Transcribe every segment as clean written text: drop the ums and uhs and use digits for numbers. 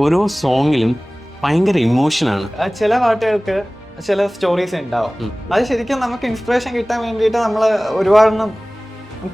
ഓരോ സോങ്ങിലും ഭയങ്കര ഇമോഷനാണ്. ചില പാട്ടുകൾക്ക് ചില സ്റ്റോറീസ് ഉണ്ടാവും. അത് ശരിക്കും നമുക്ക് ഇൻസ്പിറേഷൻ കിട്ടാൻ വേണ്ടിയിട്ട് നമ്മൾ ഒരുപാടൊന്നും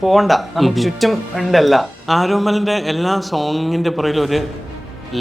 പോണ്ട, നമുക്ക് ചുറ്റും ഉണ്ടല്ല. ആരോമലിന്റെ എല്ലാ സോങ്ങിന്റെ പുറകിൽ ഒരു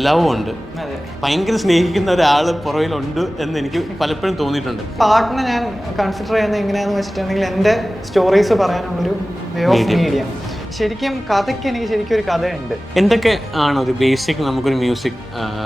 ലവ് ഉണ്ട്. അതെ, ഭയങ്കര സ്നേഹിക്കുന്ന ഒരാള് പുറകിലുണ്ട് എന്ന് എനിക്ക് പലപ്പോഴും തോന്നിയിട്ടുണ്ട്. പാട്ടിനെ ഞാൻ കൺസിഡർ ചെയ്യുന്നത് എങ്ങനെയാന്ന് വെച്ചിട്ടുണ്ടെങ്കിൽ എൻ്റെ സ്റ്റോറീസ് പറയാനുള്ളൊരു വേ ഓഫ് മീഡിയം. ശരിക്കും കഥയ്ക്ക് എനിക്ക് ശരിക്കും ഒരു കഥയുണ്ട്. എന്തൊക്കെ ആണ് ഒരു ബേസിക് നമുക്കൊരു മ്യൂസിക്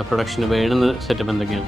പ്രൊഡക്ഷന് വേണ്ടുന്ന സെറ്റപ്പ് എന്തൊക്കെയാണ്?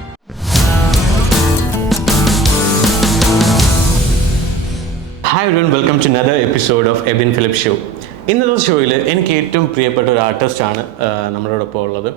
Hi everyone, welcome to another episode of Abin Philip show. ഇന്നത്തെ ഷോയിൽ എനിക്ക് ഏറ്റവും പ്രിയപ്പെട്ട ഒരു ആർട്ടിസ്റ്റാണ് നമ്മളോടൊപ്പം ഉള്ളത്.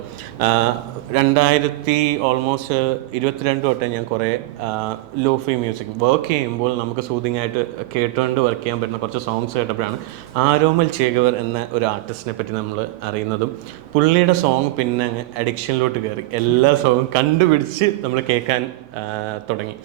2022 തൊട്ട് ഞാൻ കുറേ ലോഫി മ്യൂസിക് വർക്ക് ചെയ്യുമ്പോൾ നമുക്ക് സൂതിങ് ആയിട്ട് കേട്ടുകൊണ്ട് വർക്ക് ചെയ്യാൻ പറ്റുന്ന കുറച്ച് സോങ്സ് കേട്ടപ്പോഴാണ് ആരോമൽ ചേകവർ എന്ന ഒരു ആർട്ടിസ്റ്റിനെ പറ്റി നമ്മൾ അറിയുന്നതും. പുള്ളിയുടെ സോങ് പിന്നെ അങ്ങ് അഡിക്ഷനിലോട്ട് കയറി എല്ലാ സോങ്ങും കണ്ടുപിടിച്ച് നമ്മൾ കേൾക്കാൻ തുടങ്ങി.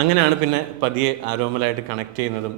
അങ്ങനെയാണ് പിന്നെ പതിയെ ആരോമലായിട്ട് കണക്ട് ചെയ്യുന്നതും.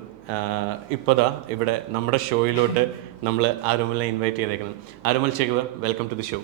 ഇപ്പോൾ ദാ ഇവിടെ നമ്മുടെ ഷോയിലോട്ട് നമ്മൾ ആരോമലിനെ ഇൻവൈറ്റ് ചെയ്തേക്കുന്നത്. ആരോമൽ Chekavar, welcome to the show.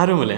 ആരോമലെ,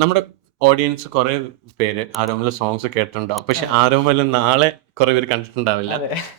നമ്മുടെ ഓഡിയൻസ് കുറേ പേര് ആരോമലിന്റെ സോങ്സ് കേട്ടിട്ടുണ്ടാവും, പക്ഷെ ആരോമൽ നാളെ കുറെ പേര് കണ്ടിട്ടുണ്ടാവില്ല.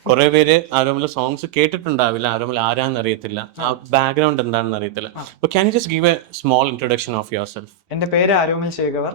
കുറെ പേര് ആരോമലിന്റെ സോങ്സ് കേട്ടിട്ടുണ്ടാവില്ല, ആരോമൽ ആരാന്ന് അറിയത്തില്ല, ആ ബാക്ക്ഗ്രൗണ്ട് എന്താണെന്ന് അറിയത്തില്ല. അപ്പൊ can you just give A small introduction of your self? എൻ്റെ പേര് ആരോമൽ ചേകവർ.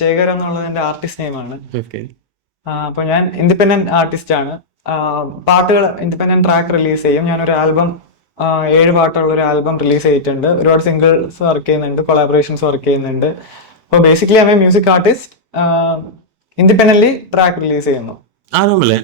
ചേകവർ എന്നുള്ളത് എൻ്റെ ആർട്ടിസ്റ്റ് നെയിമാണ്. അപ്പോൾ ഞാൻ ഇൻഡിപെൻഡന്റ് ആർട്ടിസ്റ്റ് ആണ്. പാട്ടുകൾ ഇൻഡിപെൻഡന്റ് ട്രാക്ക് റിലീസ് ചെയ്യും. ഞാനൊരു ആൽബം 7 പാട്ടുള്ള ഒരു ആൽബം റിലീസ് ചെയ്തിട്ടുണ്ട്. ഒരുപാട് സിംഗിൾസ് വർക്ക് ചെയ്യുന്നുണ്ട്, കൊളാബറേഷൻസ് വർക്ക് ചെയ്യുന്നുണ്ട്. അപ്പോൾ basically I'm a music artist, independently track release ചെയ്യുന്നു. ആരോമലെ,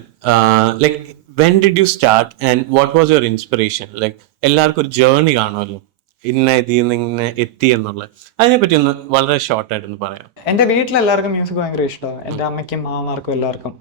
like when did you start and what was your inspiration? Like എല്ലാവർക്കും ഒരു ജേർണി കാണുമല്ലോ, ഇന്ന ഇതിൽ നിന്ന് ഇങ്ങനെ എത്തി എന്നുള്ളത്. അതിനെപ്പറ്റി ഒന്ന് വളരെ ഷോർട്ടായിട്ടൊന്ന് പറയാം. എൻ്റെ വീട്ടിലെല്ലാവർക്കും മ്യൂസിക് ഭയങ്കര ഇഷ്ടമാണ്, എൻ്റെ അമ്മയ്ക്കും മാമാർക്കും എല്ലാവർക്കും.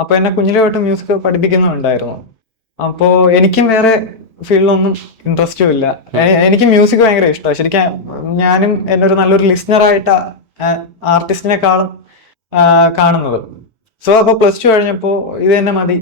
അപ്പോൾ എന്നെ കുഞ്ഞിലെ തൊട്ട് മ്യൂസിക് പഠിപ്പിക്കുന്നുണ്ടായിരുന്നു. അപ്പോൾ എനിക്കും വേറെ ഫീൽഡിലൊന്നും ഇൻട്രസ്റ്റും ഇല്ല. എനിക്ക് മ്യൂസിക് ഭയങ്കര ഇഷ്ടമാണ്. ശരിക്കും ഞാനും എന്നെ ഒരു നല്ലൊരു ലിസ്ണറായിട്ട് ആർട്ടിസ്റ്റിനെക്കാളും കാണുന്നത്. സോ അപ്പോൾ +2 കഴിഞ്ഞപ്പോൾ ഇത് തന്നെ മതി.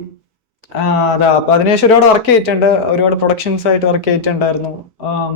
അതാ, അപ്പോൾ അതിനുശേഷം ഒരുപാട് വർക്ക് ചെയ്തിട്ടുണ്ട്, ഒരുപാട് പ്രൊഡക്ഷൻസ് ആയിട്ട് വർക്ക് ചെയ്തിട്ടുണ്ടായിരുന്നു,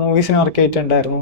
മൂവീസിന് വർക്ക് ചെയ്തിട്ടുണ്ടായിരുന്നു.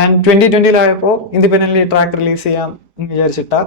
ആൻഡ് 2020 ഇൻഡിപെൻഡന്റ്ലി ട്രാക്ക് റിലീസ് ചെയ്യാം എന്ന് വിചാരിച്ചിട്ടാ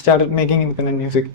സ്റ്റാർട്ടഡ് മേക്കിംഗ് ഇൻഡിപെൻഡന്റ് മ്യൂസിക്.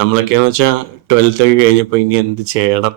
നമ്മളൊക്കെയെന്ന് വെച്ചാൽ 12th ഒക്കെ കഴിഞ്ഞപ്പോൾ ഇനി എന്ത് ചെയ്യണം,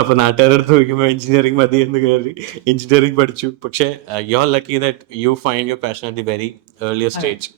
അപ്പൊ നാട്ടുകാരുടെ അടുത്ത് ചോദിക്കുമ്പോൾ എഞ്ചിനീയറിംഗ് മതി എന്ന് കയറി എഞ്ചിനീയറിംഗ് പഠിച്ചു. പക്ഷേ you are lucky that you find your passion at the very earlier stage.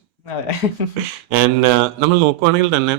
And നമ്മൾ നോക്കുവാണെങ്കിൽ തന്നെ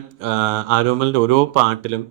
ആരോമലിന്റെ ഓരോ പാട്ടിലും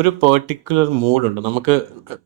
ഒരു പെർട്ടിക്കുലർ മൂഡുണ്ട്, നമുക്ക്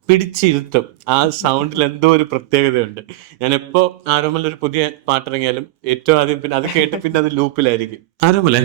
പിടിച്ചിരുത്തും. ആ സൗണ്ടിൽ എന്തോ ഒരു പ്രത്യേകതയുണ്ട്. ഞാൻ എപ്പോ ആരോമലിന്റെ ഒരു പുതിയ പാട്ടിറങ്ങിയാലും ഏറ്റവും ആദ്യം പിന്നെ അത് കേട്ട് പിന്നെ അത് ലൂപ്പിലായിരിക്കും. ആരോമലെ,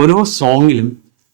ഓരോ സോങ്ങിലും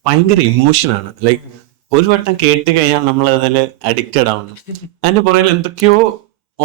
ഭയങ്കര ഇമോഷനാണ്. ലൈക്ക് ഒരു വട്ടം കേട്ട് കഴിഞ്ഞാൽ നമ്മൾ അതിൽ അഡിക്റ്റഡ് ആവുന്നു. അതിന്റെ പുറകിൽ എന്തൊക്കെയോ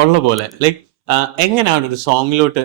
ഉള്ള പോലെ. ലൈക്ക് എങ്ങനെയാണ് ഒരു സോങ്ങിലോട്ട്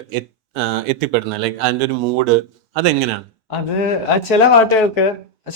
എത്തിപ്പെടുന്നത്? ലൈക്ക് അതിന്റെ ഒരു മൂഡ് അതെങ്ങനെയാണ്? അത് ചില പാട്ടുകൾക്ക്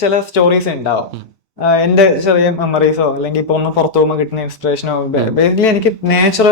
ചില സ്റ്റോറീസ് ഉണ്ടാവും. എന്റെ ചെറിയ മെമ്മറീസോ അല്ലെങ്കിൽ ഇപ്പൊ ഒന്ന് പുറത്തു പോകുമ്പോൾ കിട്ടുന്ന ഇൻസ്പിറേഷനോ. ബേസിക്കലി എനിക്ക് നേച്ചർ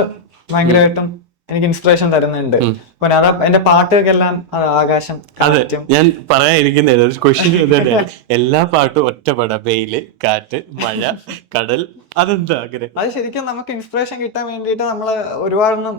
ഭയങ്കരമായിട്ടും എനിക്ക് ഇൻസ്പിറേഷൻ തരുന്നുണ്ട്. അപ്പൊ അതാ എന്റെ പാട്ടുകൾക്കെല്ലാം അത് ആകാശം. അതെ, ഞാൻ പറയാനിരിക്കുന്ന ഒരു ക്വസ്റ്റ്യൻ തന്നെയാണ്. എല്ലാ പാട്ടും ഒറ്റപ്പെട, വെയില്, കാറ്റ്, മഴ, കടൽ, അതെന്താ അങ്ങനെ? അത് ശരിക്കും നമുക്ക് ഇൻസ്പിറേഷൻ കിട്ടാൻ വേണ്ടിയിട്ട് നമ്മൾ ഒരുപാടൊന്നും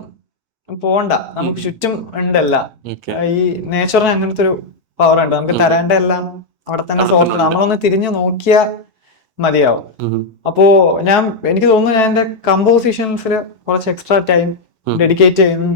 പോണ്ട, നമുക്ക് ചുറ്റും ഉണ്ടല്ല. ഈ നേച്ചറിന് അങ്ങനത്തെ ഒരു പവർ ഉണ്ട്, നമുക്ക് തരേണ്ട എല്ലാം അവിടെ തന്നെ സോർട്ട്. നമ്മളൊന്ന് തിരിഞ്ഞു നോക്കിയാ മതിയാവും. അപ്പോ എനിക്ക് തോന്നുന്നു ഞാൻ എന്റെ കമ്പോസിഷൻസിൽ കുറച്ച് എക്സ്ട്രാ ടൈം ഡെഡിക്കേറ്റ് ചെയ്യുന്നു.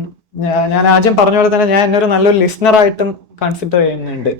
ഞാൻ ആദ്യം പറഞ്ഞ പോലെ തന്നെ ഞാൻ എന്നെ ഒരു നല്ലൊരു ലിസ്ണറായിട്ടും കൺസിഡർ ചെയ്യുന്നുണ്ട്.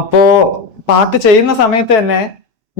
അപ്പോ പാട്ട് ചെയ്യുന്ന സമയത്ത് തന്നെ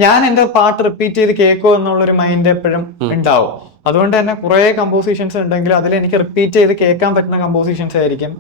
ഞാൻ എന്റെ പാട്ട് റിപ്പീറ്റ് ചെയ്ത് കേൾക്കുമോ എന്നുള്ളൊരു മൈൻഡ് എപ്പോഴും ഉണ്ടാവും. അതുകൊണ്ട് തന്നെ കുറെ കമ്പോസിഷൻസ് ഉണ്ടെങ്കിലും അതിൽ എനിക്ക് റിപ്പീറ്റ് ചെയ്ത് കേൾക്കാൻ പറ്റുന്ന കമ്പോസിഷൻസ് ആയിരിക്കും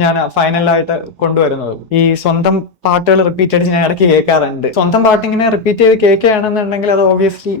ഞാൻ ഫൈനലായിട്ട് കൊണ്ടുവരുന്നത്. ഈ സ്വന്തം പാട്ടുകൾ റിപ്പീറ്റ് അടിച്ച് ഞാൻ ഇടയ്ക്ക് കേൾക്കാറുണ്ട്. സ്വന്തം പാട്ടിങ്ങനെ റിപ്പീറ്റ് ചെയ്ത് കേൾക്കുകയാണെന്നുണ്ടെങ്കിൽ അത് ഓബിയസ്ലി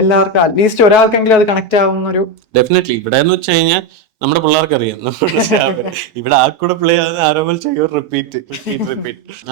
എല്ലാവർക്കും അറ്റ്ലീസ്റ്റ് ഒരാൾക്കെങ്കിലും അത് കണക്ട് ആവുന്നൊരു. ഡെഫിനറ്റ്ലി. ഇവിടെ എന്ന് വെച്ച് കഴിഞ്ഞാൽ നമ്മുടെ പിള്ളേർക്ക് അറിയാം, ഇവിടെ ആ കൂടെ പ്ലേ ആവുന്ന ആരോമൽ ചെയ്യും റിപ്പീറ്റ്.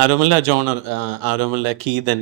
ആരോമലിന്റെ ജോണർ, ആരോമലിന്റെ കീതൻ,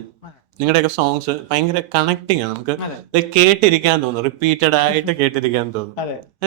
നിങ്ങളുടെയൊക്കെ സോങ്സ് ഭയങ്കര കണക്ടിങ് ആണ്. നമുക്ക് കേട്ടിരിക്കാൻ തോന്നും, റിപ്പീറ്റഡ് ആയിട്ട് കേട്ടിരിക്കാൻ തോന്നും.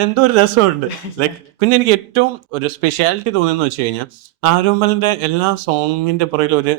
എന്തോ ഒരു രസമുണ്ട്. ലൈക്ക് പിന്നെ എനിക്ക് ഏറ്റവും ഒരു സ്പെഷ്യാലിറ്റി തോന്നിയെന്ന് വെച്ച് കഴിഞ്ഞാൽ ആരോമലിന്റെ എല്ലാ സോങ്ങിന്റെ പുറകിൽ ഒരു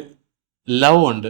ലവ് ഉണ്ട്.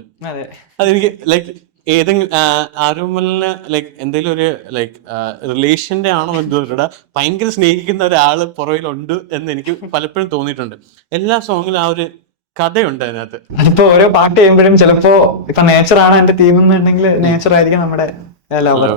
അതെനിക്ക് ലൈക്ക് ഏതെങ്കിലും ആരോമലിന് ലൈക്ക് എന്തെങ്കിലും ഒരു ലൈക്ക് റിലേഷന്റെ ആണോ എന്തോ ഭയങ്കര സ്നേഹിക്കുന്ന ഒരാള് പുറകിലുണ്ട് എന്ന് എനിക്ക് പലപ്പോഴും തോന്നിയിട്ടുണ്ട്. എല്ലാ സോങ്ങിലും ആ ഒരു കഥയുണ്ട് അതിനകത്ത്. അതിപ്പോ ഓരോ പാട്ട് ചെയ്യുമ്പോഴും ചിലപ്പോ ഇപ്പൊ നേച്ചറാണ് എന്റെ ടീം എന്നുണ്ടെങ്കിൽ നേച്ചർ ആയിരിക്കും നമ്മുടെ ലവർ.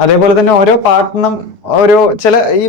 അതേപോലെ തന്നെ ഓരോ പാട്ടിനും ഓരോ ചില ഈ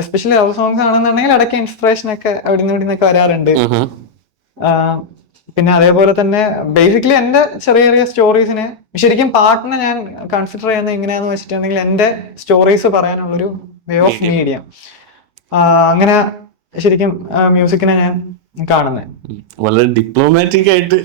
എസ്പെഷ്യലി ലവ് സോങ്സ് ആണെന്നുണ്ടെങ്കിൽ ഇടയ്ക്ക് ഇൻസ്പിറേഷൻ ഒക്കെ അവിടെ നിന്നൊക്കെ വരാറുണ്ട്. പിന്നെ അതേപോലെ തന്നെ ബേസിക്കലി എന്റെ ചെറിയ ചെറിയ സ്റ്റോറീസിനെ ശരിക്കും പാട്ടിനെ ഞാൻ കൺസിഡർ ചെയ്യുന്നത് എങ്ങനെയാന്ന് വെച്ചിട്ടുണ്ടെങ്കിൽ എന്റെ സ്റ്റോറീസ് പറയാനുള്ളൊരു വേ ഓഫ് മീഡിയ. അങ്ങനെ ശരിക്കും മ്യൂസിക്കിനെ ഞാൻ കാണുന്നത്. വളരെ ഡിപ്ലോമാറ്റിക് ആയിട്ട്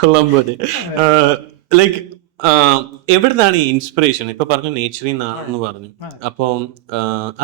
കൊള്ളാൻ പോലെ. ലൈക്ക് എവിടുന്നാണ് ഈ ഇൻസ്പിറേഷൻ? ഇപ്പൊ പറഞ്ഞു നേച്ചറിൽ നിന്നാണെന്ന് പറഞ്ഞു. അപ്പൊ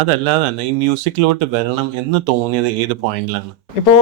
അതല്ലാതെ തന്നെ ഈ മ്യൂസിക്കിലോട്ട് വരണം എന്ന് തോന്നിയത് ഏത് പോയിന്റിലാണ്? ഇപ്പോ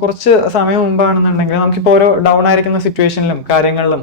കുറച്ച് സമയം മുമ്പാണെന്നുണ്ടെങ്കിൽ നമുക്കിപ്പോ ഓരോ ഡൗൺ ആയിരിക്കുന്ന സിറ്റുവേഷനിലും കാര്യങ്ങളിലും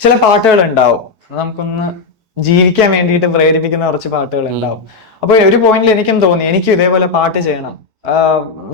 ചില പാട്ടുകൾ ഉണ്ടാവും, നമുക്കൊന്ന് ജീവിക്കാൻ വേണ്ടിയിട്ട് പ്രേരിപ്പിക്കുന്ന കുറച്ച് പാട്ടുകൾ ഉണ്ടാവും. അപ്പൊ ഒരു പോയിന്റിൽ എനിക്കും തോന്നി എനിക്ക് ഇതേപോലെ പാട്ട് ചെയ്യണം.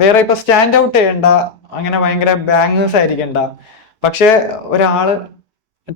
വേറെ ഇപ്പൊ സ്റ്റാൻഡ് ഔട്ട് ചെയ്യണ്ട, അങ്ങനെ ഭയങ്കര ബാങ്ങേഴ്സ് ആയിരിക്കണ്ട, പക്ഷെ ഒരാള്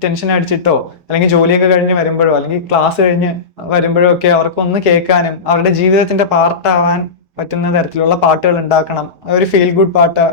ടെൻഷൻ അടിച്ചിട്ടോ അല്ലെങ്കിൽ ജോലിയൊക്കെ കഴിഞ്ഞ് വരുമ്പോഴോ അല്ലെങ്കിൽ ക്ലാസ് കഴിഞ്ഞ് വരുമ്പോഴോ ഒക്കെ അവർക്കൊന്ന് കേൾക്കാനും അവരുടെ ജീവിതത്തിന്റെ പാർട്ടാവാൻ പറ്റുന്ന തരത്തിലുള്ള പാട്ടുകൾ ഉണ്ടാക്കണം. ഒരു ഫീൽ ഗുഡ് പാട്ട്,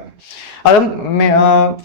അതും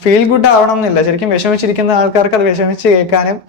ഫീൽ ഗുഡ് ആവണം എന്നില്ല, ശരിക്കും വിഷമിച്ചിരിക്കുന്ന ആൾക്കാർക്ക് അത് വിഷമിച്ച് കേൾക്കാനും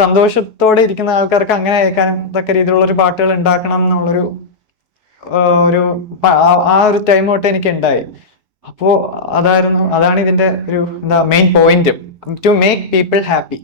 സന്തോഷത്തോടെ ഇരിക്കുന്ന ആൾക്കാർക്ക് അങ്ങനെ കേൾക്കാനും ഇതൊക്കെ രീതിയിലുള്ള ഒരു പാട്ടുകൾ ഉണ്ടാക്കണം എന്നുള്ളൊരു ആ ഒരു ടൈം തൊട്ട് എനിക്ക് ഉണ്ടായി. അപ്പോ അതാണ് ഇതിന്റെ ഒരു എന്താ main point, to make people happy.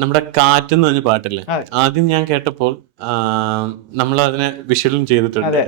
നമ്മുടെ കാറ്റ് എന്ന് പറഞ്ഞ പാട്ടില്ലേ, ആദ്യം ഞാൻ കേട്ടപ്പോൾ നമ്മൾ അതിനെ വിഷ്വലും ചെയ്തിട്ടുണ്ട്.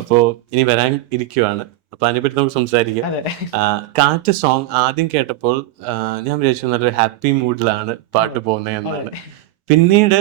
അപ്പോ ഇനി വരാൻ ഇരിക്കുവാണ്, അപ്പൊ അതിനെപ്പറ്റി നമുക്ക് സംസാരിക്കാം. കാറ്റ് സോങ് ആദ്യം കേട്ടപ്പോൾ ഞാൻ വിചാരിച്ചു നല്ലൊരു ഹാപ്പി മൂഡിലാണ് പാട്ട് പോകുന്നത് എന്നാണ്. പിന്നീട്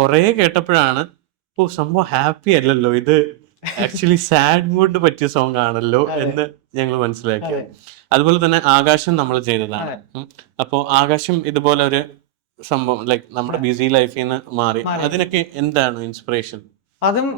കുറെ കേട്ടപ്പോഴാണ് സംഭവം ഹാപ്പി അല്ലല്ലോ, ഇത് ആക്ച്വലി സാഡ് മൂഡിന് പറ്റിയ സോങ് ആണല്ലോ എന്ന് ഞങ്ങൾ മനസ്സിലാക്കി. അതുപോലെ തന്നെ ആകാശം നമ്മൾ ചെയ്തതാണ്. അപ്പോ ആകാശം ഇതുപോലെ ഒരു സംഭവം ലൈക്ക് നമ്മുടെ ബിസി ലൈഫിൽ നിന്ന് മാറി, അതിനൊക്കെ എന്താണ് ഇൻസ്പിറേഷൻ? അതും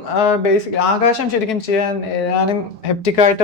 ബേസിക് ആകാശം ശരിക്കും ചെയ്യാൻ ഞാനും ഹെപ്റ്റിക്കായിട്ട്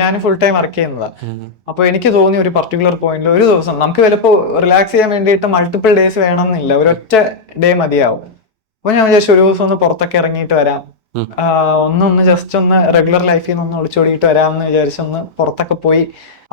ഞാനും ഫുൾ ടൈം വർക്ക് ചെയ്യുന്നതാണ്. അപ്പൊ എനിക്ക് തോന്നി ഒരു പർട്ടിക്കുലർ പോയിന്റിൽ ഒരു ദിവസം നമുക്ക് ചിലപ്പോൾ റിലാക്സ് ചെയ്യാൻ വേണ്ടിയിട്ട് മൾട്ടിപ്പിൾ ഡേയ്സ് വേണം എന്നില്ല, ഒരൊറ്റ ഡേ മതിയാവും. അപ്പൊ ഞാൻ വിചാരിച്ചു ഒരു ദിവസം ഒന്ന് പുറത്തൊക്കെ ഇറങ്ങിയിട്ട് വരാം, ഒന്ന് ജസ്റ്റ് ഒന്ന് റെഗുലർ ലൈഫിൽ നിന്ന് ഒന്ന് ഒളിച്ചോടിയിട്ട് വരാമെന്ന് വിചാരിച്ചൊന്ന് പുറത്തൊക്കെ പോയി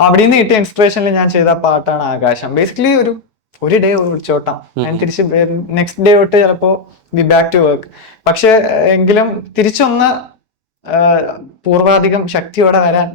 അവിടെ നിന്ന് കിട്ടിയ ഇൻസ്പിറേഷനിൽ ഞാൻ ചെയ്ത പാട്ടാണ് ആകാശം. ബേസിക്കലി ഒരു ഡേ ഒളിച്ചോട്ടാം, ഞാൻ തിരിച്ച് നെക്സ്റ്റ് ഡേ തൊട്ട് ചിലപ്പോ ബി ബാക്ക് ടു വർക്ക്, പക്ഷെ എങ്കിലും തിരിച്ചൊന്ന് പൂർവാധികം ശക്തിയോടെ വരാൻ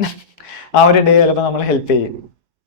ആ ഒരു ഡേ ചിലപ്പോൾ നമ്മൾ ഹെൽപ്പ് ചെയ്യും.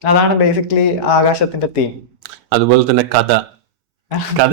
അതാണ് ബേസിക്കലി ആകാശത്തിന്റെ തീം. അതുപോലെ തന്നെ കഥ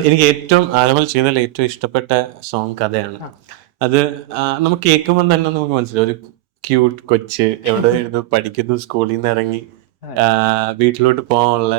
എനിക്ക് ഏറ്റവും ആരോമൽ ചെയ്തതിൽ ഏറ്റവും ഇഷ്ടപ്പെട്ട സോങ് കഥയാണ്. അത് നമുക്ക് കേൾക്കുമ്പോൾ തന്നെ നമുക്ക് മനസ്സിലാവും, ഒരു ക്യൂട്ട് കൊച്ച് എവിടെ ഇരുന്ന് പഠിക്കുന്നു, സ്കൂളിൽ നിന്ന് ഇറങ്ങി വീട്ടിലോട്ട് പോകാനുള്ള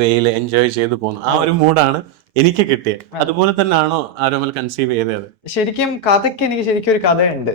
വെയിൽ എൻജോയ് ചെയ്ത് പോകുന്നു, ആ ഒരു മൂഡാണ് എനിക്ക് കിട്ടിയത്. അതുപോലെ തന്നെ ആണോ ആരോമൽ കൺസീവ് ചെയ്തത്? ശരിക്കും കഥയ്ക്ക് എനിക്ക് ശരിക്കും ഒരു കഥയുണ്ട്.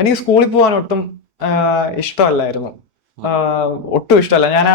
എനിക്ക് സ്കൂളിൽ പോകാൻ ഒട്ടും ഇഷ്ടമല്ലായിരുന്നു, ഒട്ടും ഇഷ്ടമല്ല. ഞാൻ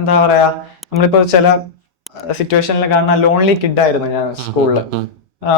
എന്താ പറയാ, നമ്മളിപ്പോ ചില സിറ്റുവേഷനിൽ കാണുന്ന ലോൺലി കിഡായിരുന്നു ഞാൻ സ്കൂളിൽ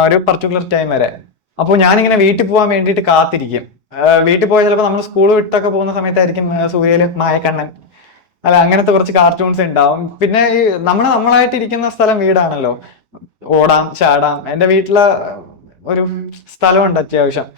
ഒരു പർട്ടിക്കുലർ ടൈം വരെ. അപ്പോൾ ഞാനിങ്ങനെ വീട്ടിൽ പോകാൻ വേണ്ടിയിട്ട് കാത്തിരിക്കും. വീട്ടിൽ പോയാൽ ചിലപ്പോൾ നമ്മൾ സ്കൂൾ വിട്ടൊക്കെ പോകുന്ന സമയത്തായിരിക്കും സൂര്യയില് മായക്കണ്ണൻ അല്ല അങ്ങനത്തെ കുറച്ച് കാർട്ടൂൺസ് ഉണ്ടാവും. പിന്നെ ഈ നമ്മളായിട്ട് ഇരിക്കുന്ന സ്ഥലം വീടാണല്ലോ, ഓടാം ചാടാം. എൻ്റെ വീട്ടിലെ ഒരു സ്ഥലമുണ്ട് അത്യാവശ്യം.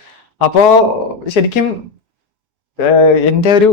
അപ്പോ ശരിക്കും എൻ്റെ ഒരു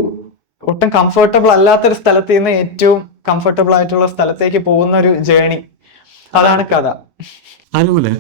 ഒട്ടും കംഫർട്ടബിൾ അല്ലാത്തൊരു സ്ഥലത്ത് നിന്ന് ഏറ്റവും കംഫർട്ടബിൾ ആയിട്ടുള്ള സ്ഥലത്തേക്ക് പോകുന്ന ഒരു ജേണി, അതാണ് കഥ. അതുപോലെ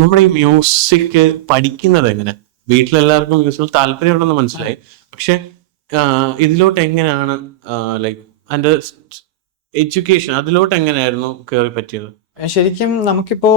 നമ്മുടെ ഈ മ്യൂസിക് പഠിക്കുന്നത് എങ്ങനെ? വീട്ടിലെല്ലാവർക്കും മ്യൂസിക്കിൽ താല്പര്യമുണ്ടെന്ന് മനസ്സിലായി, പക്ഷെ ഇതിലോട്ട് എങ്ങനെയാണ് ലൈക്ക് അതിന്റെ എഡ്യൂക്കേഷൻ അതിലോട്ട് എങ്ങനെയായിരുന്നു കയറി പറ്റിയത്? ശരിക്കും നമുക്കിപ്പോ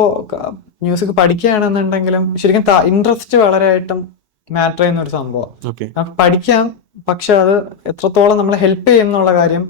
മ്യൂസിക് പഠിക്കുകയാണെന്നുണ്ടെങ്കിലും ശരിക്കും ഇൻട്രസ്റ്റ് വളരെയായിട്ടും മാറ്റർ ചെയ്യുന്ന ഒരു സംഭവം. നമുക്ക് പഠിക്കാം, പക്ഷെ അത് എത്രത്തോളം നമ്മളെ ഹെൽപ്പ് ചെയ്യും എന്നുള്ള കാര്യം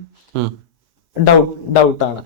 ഡൗട്ടാണ്.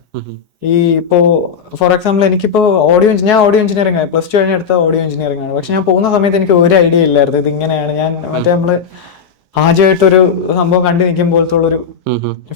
ഈ ഇപ്പോ ഫോർ എക്സാമ്പിൾ എനിക്കിപ്പോ ഞാൻ ഓഡിയോ എഞ്ചിനീയറിംഗ് ആണ്, +2 കഴിഞ്ഞ് എടുത്ത ഓഡിയോ എഞ്ചിനീയറിംഗ് ആണ്. പക്ഷെ ഞാൻ പോകുന്ന സമയത്ത് എനിക്ക് ഒരു ഐഡിയ ഇല്ലായിരുന്നു ഇത് ഇങ്ങനെയാണ്. ഞാൻ നമ്മള് ആദ്യമായിട്ടൊരു സംഭവം കണ്ടു നിൽക്കുമ്പോഴത്തുള്ളൊരു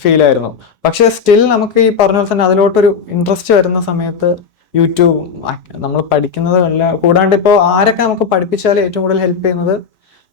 ഫീൽ ആയിരുന്നു. പക്ഷെ സ്റ്റിൽ നമുക്ക് ഈ പറഞ്ഞ പോലെ തന്നെ അതിലോട്ടൊരു ഇൻട്രസ്റ്റ് വരുന്ന സമയത്ത് യൂട്യൂബ് നമ്മൾ പഠിക്കുന്നത് കൂടാണ്ട് ഇപ്പോൾ ആരൊക്കെ നമുക്ക് പഠിപ്പിച്ചാലും ഏറ്റവും കൂടുതൽ ഹെൽപ്പ് ചെയ്യുന്നത്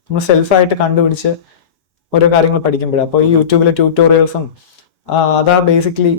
നമ്മൾ സെൽഫായിട്ട് കണ്ടുപിടിച്ച് ഓരോ കാര്യങ്ങൾ പഠിക്കുമ്പോഴാണ്. അപ്പോൾ ഈ യൂട്യൂബിലെ ട്യൂട്ടോറിയൽസും അതാ ബേസിക്കലി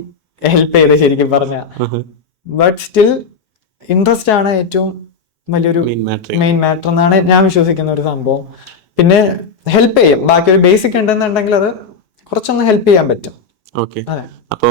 ഹെൽപ്പ് ചെയ്ത് ശരിക്കും പറഞ്ഞ. ബട്ട് സ്റ്റിൽ ഇൻട്രസ്റ്റ് ആണ് ഏറ്റവും വലിയൊരു മെയിൻ മാറ്റർ എന്നാണ് ഞാൻ വിശ്വസിക്കുന്ന ഒരു സംഭവം. പിന്നെ ഹെൽപ്പ് ചെയ്യും, ബാക്കി ഒരു ബേസിക് ഉണ്ടെന്നുണ്ടെങ്കിൽ അത് കുറച്ചൊന്ന് ഹെൽപ്പ് ചെയ്യാൻ പറ്റും. ഓക്കെ, അപ്പോ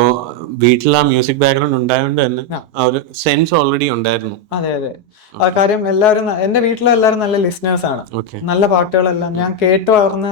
വീട്ടിൽ ആ മ്യൂസിക് ബാക്ക്ഗ്രൗണ്ട് ഉണ്ടായതുകൊണ്ട് തന്നെ ആ ഒരു സെൻസ് ഓൾറെഡി ഉണ്ടായിരുന്നു. അതെ അതെ, ആ കാര്യം എല്ലാവരും എന്റെ വീട്ടിലെല്ലാവരും നല്ല ലിസണേഴ്സ് ആണ്. നല്ല പാട്ടുകളെല്ലാം ഞാൻ കേട്ട് വളർന്ന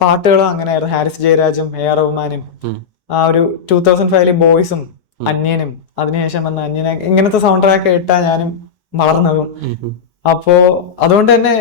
പാട്ടുകളും അങ്ങനെയായിരുന്നു. ഹാരിസ് ജയരാജും AR റഹ്മാനും ആ ഒരു 2005 ബോയ്സും അന്യനും അതിനുശേഷം വന്ന അന്യനെ ഇങ്ങനത്തെ സൗണ്ട് ട്രാക്ക് കേട്ടാ ഞാനും വളർന്നതും. അപ്പോ അതുകൊണ്ട് തന്നെ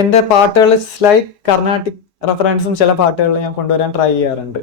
എന്റെ പാട്ടുകൾ സ്ലൈറ്റ് കർണാട്ടിക് റെഫറൻസും ചില പാട്ടുകളിൽ ഞാൻ കൊണ്ടുവരാൻ ട്രൈ ചെയ്യാറുണ്ട്.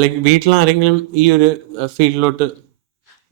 ലൈക് വീട്ടിൽ ആരെങ്കിലും ഈ ഒരു ഫീൽഡിലോട്ട്?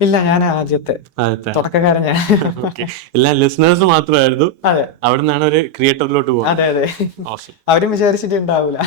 ഇല്ല, ഞാൻ ആദ്യത്തെ തുടക്കക്കാരൻ ഞാൻ. എല്ലാ ലിസണേഴ്സ് മാത്രമായിരുന്നു, അതെ, അവിടെ നിന്നാണ് ഒരു ക്രിയേറ്ററിലോട്ട് പോകുന്നത്. അതെ അതെ, അവരും വിചാരിച്ചിട്ടുണ്ടാവില്ല.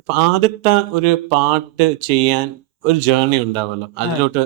ഇപ്പൊ ആദ്യത്തെ ഒരു പാട്ട് ചെയ്യാൻ ഒരു ജേർണി ഉണ്ടാവല്ലോ, അതിലോട്ട്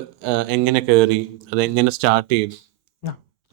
എങ്ങനെ കയറി, അത് എങ്ങനെ സ്റ്റാർട്ട് ചെയ്തു,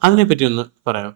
അതിനെ പറ്റി ഒന്ന് പറയാം.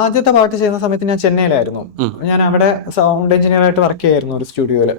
ആദ്യത്തെ പാട്ട് ചെയ്യുന്ന സമയത്ത് ഞാൻ ചെന്നൈയിലായിരുന്നു. ഞാൻ അവിടെ സൗണ്ട് എഞ്ചിനീയർ ആയിട്ട് വർക്ക് ചെയ്യായിരുന്നു ഒരു സ്റ്റുഡിയോയില്.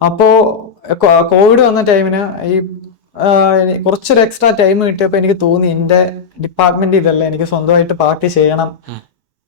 അപ്പോ കോവിഡ് വന്ന ടൈമിന് ഈ കുറച്ചൊരു എക്സ്ട്രാ ടൈം കിട്ടിയപ്പോ എനിക്ക് തോന്നി എന്റെ ഡിപ്പാർട്ട്മെന്റ് ഇതല്ല, എനിക്ക് സ്വന്തമായിട്ട് പാട്ട് ചെയ്യണം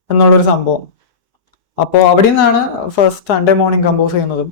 എന്നുള്ളൊരു സംഭവം. അപ്പോ അവിടെ നിന്നാണ് ഫസ്റ്റ് സൺഡേ മോർണിംഗ് കമ്പോസ് ചെയ്യുന്നതും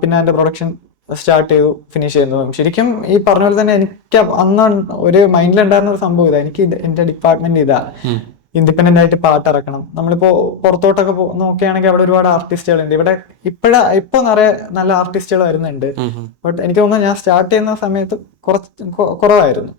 പിന്നെ അതിന്റെ പ്രൊഡക്ഷൻ സ്റ്റാർട്ട് ചെയ്തു ഫിനിഷ് ചെയ്യുന്നതും. ശരിക്കും ഈ പറഞ്ഞ പോലെ തന്നെ എനിക്ക് അന്ന് ഒരു മൈൻഡിലുണ്ടായിരുന്ന ഒരു സംഭവം ഇതാ, എനിക്ക് എന്റെ ഡിപ്പാർട്ട്മെന്റ് ഇതാ, ഇൻഡിപെൻഡന്റ് ആയിട്ട് പാട്ട് ഇറക്കണം. നമ്മളിപ്പോ പുറത്തോട്ടൊക്കെ നോക്കുകയാണെങ്കിൽ അവിടെ ഒരുപാട് ആർട്ടിസ്റ്റുകളുണ്ട്. ഇവിടെ ഇപ്പൊ നിറയെ നല്ല ആർട്ടിസ്റ്റുകൾ വരുന്നുണ്ട്. ബട്ട് എനിക്ക് തോന്നുന്നു ഞാൻ സ്റ്റാർട്ട് ചെയ്യുന്ന സമയത്ത് കുറവായിരുന്നു.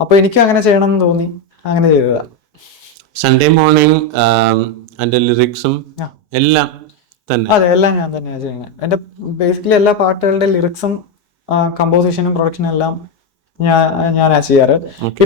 അപ്പൊ എനിക്കും അങ്ങനെ ചെയ്യണം എന്ന് തോന്നി, അങ്ങനെ ചെയ്തതാ. സൺഡേ മോർണിംഗ് അതിന്റെ ലിറിക്സും എല്ലാം തന്നെ? അതെ, എല്ലാം ഞാൻ തന്നെയാണ് ചെയ്യുന്നത്. എന്റെ ബേസിക്കലി എല്ലാ പാട്ടുകളുടെ ലിറിക്സും കമ്പോസിഷനും പ്രൊഡക്ഷനും എല്ലാം ഞാനാ ചെയ്യാറ്.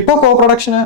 ഇപ്പൊ കോ പ്രൊഡക്ഷന്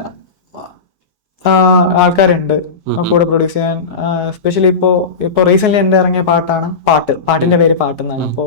ആൾക്കാരുണ്ട് കൂടെ പ്രൊഡ്യൂസ് ചെയ്യാൻ. എസ്പെഷ്യലി ഇപ്പൊ റീസെന്റ് എന്റെ ഇറങ്ങിയ പാട്ടിന്റെ പേര് പാട്ട് എന്നാണ്. അപ്പോ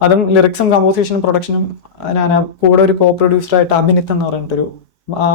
അതും ലിറിക്സും കമ്പോസിഷനും പ്രൊഡക്ഷനും ഞാൻ കൂടെ ഒരു കോ പ്രൊഡ്യൂസർ ആയിട്ട് അഭിനിത് എന്ന് പറഞ്ഞിട്ടൊരു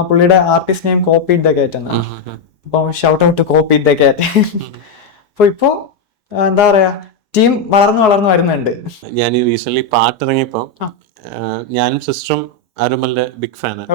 പുള്ളിയുടെ artist name copied the cat എന്നാണ്. അപ്പൊ shout out to copied the cat. അപ്പൊ ഇപ്പോ എന്താ പറയാ, ടീം വളർന്നു വരുന്നുണ്ട്. ഞാൻ ഈ റീസെന്റ് പാട്ട് ഇറങ്ങിയപ്പോ ഞാനും സിസ്റ്ററും ആരോമലിന്റെ ബിഗ് ഫാനാണ്.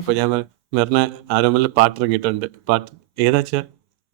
അപ്പൊ ഞാൻ മെറിന് ആരോമലിന്റെ പാട്ട് ഇറങ്ങിയിട്ടുണ്ട്. പാട്ട് ഏതാച്ചാ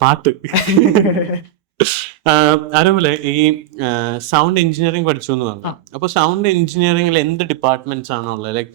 പാട്ട് ആരോമലെ ഈ സൗണ്ട് എഞ്ചിനീയറിംഗ് പഠിച്ചു എന്ന് പറഞ്ഞു. അപ്പൊ സൗണ്ട് എഞ്ചിനീയറിംഗിൽ എന്ത് ഡിപ്പാർട്ട്മെന്റ്സ് ആണോ ഉള്ളത്? ലൈക്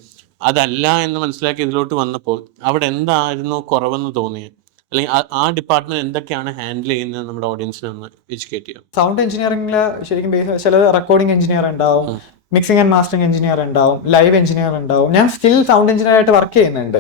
അതല്ല എന്ന് മനസ്സിലാക്കി ഇതിലോട്ട് വന്നപ്പോൾ അവിടെ എന്തായിരുന്നു കുറവെന്ന് തോന്നിയത്, അല്ലെങ്കിൽ ആ ഡിപ്പാർട്ട്മെന്റ് എന്തൊക്കെയാണ് ഹാൻഡിൽ ചെയ്യുന്നത് നമ്മുടെ ഓഡിയൻസിനെ ഒന്ന് എഡ്യൂക്കേറ്റ് ചെയ്യാം. സൗണ്ട് എഞ്ചിനീയറിംഗില് ശരിക്കും ചിലത് റെക്കോർഡിംഗ് എഞ്ചിനീയർ ഉണ്ടാവും, മിക്സിംഗ് ആൻഡ് മാസ്റ്ററിംഗ് എഞ്ചിനീയർ ഉണ്ടാവും, ലൈവ് എഞ്ചിനീയർ ഉണ്ടാവും. ഞാൻ സ്റ്റിൽ സൗണ്ട് എഞ്ചിനീയർ ആയിട്ട് വർക്ക് ചെയ്യുന്നുണ്ട്.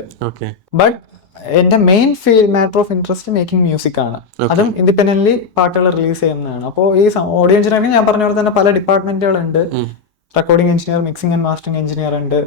ബട്ട് എന്റെ main matter of interest making music ആണ്. അതും ഇൻഡിപെൻഡന്റ്ലി പാട്ടുകൾ റിലീസ് ചെയ്യുന്നതാണ്. അപ്പോൾ ഈ ഓഡിയോ എഞ്ചിനീയറിംഗ് ഞാൻ പറഞ്ഞ പോലെ തന്നെ പല ഡിപ്പാർട്ട്മെന്റുകൾ ഉണ്ട്. Recording engineer, mixing and mastering engineer ഉണ്ട്,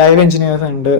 ലൈവ് എഞ്ചിനീയേഴ്സ് ഉണ്ട്.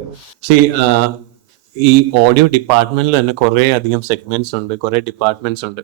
ഈ ഓഡിയോ ഡിപ്പാർട്ട്മെന്റിൽ തന്നെ കുറെ അധികം സെഗ്മെന്റ്സ് ഉണ്ട്, കുറെ ഡിപ്പാർട്ട്മെന്റ്സ് ഉണ്ട്.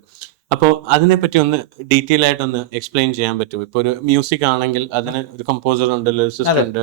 അപ്പോൾ അതിനെപ്പറ്റി ഒന്ന് ഡീറ്റെയിൽ ആയിട്ടൊന്ന് എക്സ്പ്ലെയിൻ ചെയ്യാൻ പറ്റുമോ? ഇപ്പൊ ഒരു മ്യൂസിക് ആണെങ്കിൽ അതിന് ഒരു കമ്പോസർ ഉണ്ട്, ലിറിസിസ്റ്റ് ഉണ്ട്,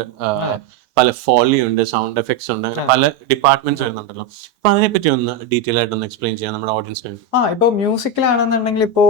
പല ഫോളി ഉണ്ട്, സൗണ്ട് എഫക്ട്സ് ഉണ്ട്, പല ഡിപ്പാർട്ട്മെന്റ്സ് വരുന്നുണ്ടല്ലോ. അപ്പൊ അതിനെപ്പറ്റി ഒന്ന് ഡീറ്റെയിൽ ആയിട്ടൊന്ന് എക്സ്പ്ലെയിൻ ചെയ്യാം നമ്മുടെ ഓഡിയൻസിന്. ഇപ്പൊ മ്യൂസിക്കിലാണെന്നുണ്ടെങ്കിൽ ഇപ്പോ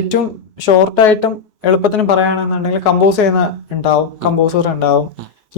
ഏറ്റവും ഷോർട്ടായിട്ടും എളുപ്പത്തിന് പറയുകയാണെന്നുണ്ടെങ്കിൽ കമ്പോസ് ചെയ്യുന്ന ഉണ്ടാവും, കമ്പോസർ ഉണ്ടാവും,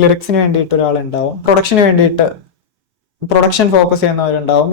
ലിറിക്സിന് വേണ്ടിയിട്ട് ഒരാളുണ്ടാവും, പ്രൊഡക്ഷന് വേണ്ടിയിട്ട് പ്രൊഡക്ഷൻ ഫോക്കസ് ചെയ്യുന്നവരുണ്ടാവും.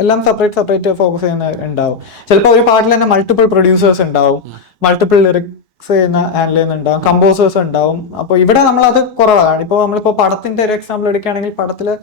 എല്ലാം സെപ്പറേറ്റ് ഫോക്കസ് ചെയ്യുന്നവരുണ്ടാവും. ചിലപ്പോൾ ഒരു പാട്ടിൽ തന്നെ മൾട്ടിപ്പിൾ പ്രൊഡ്യൂസേഴ്സ് ഉണ്ടാവും, മൾട്ടിപ്പിൾ ലിറിക്സ് ഹാൻഡിൽ ചെയ്യുന്നുണ്ടാവും, കമ്പോസേഴ്സ് ഉണ്ടാവും. അപ്പോൾ ഇവിടെ നമ്മളത് കുറവാണ്. നമ്മളിപ്പോ പടത്തിന്റെ ഒരു എക്സാമ്പിൾ എടുക്കുകയാണെങ്കിൽ പടത്തില്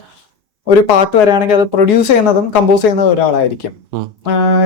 ഒരു പാട്ട് വരികയാണെങ്കിൽ അത് പ്രൊഡ്യൂസ് ചെയ്യുന്നതും കമ്പോസ് ചെയ്യുന്നത് ഒരാളായിരിക്കും,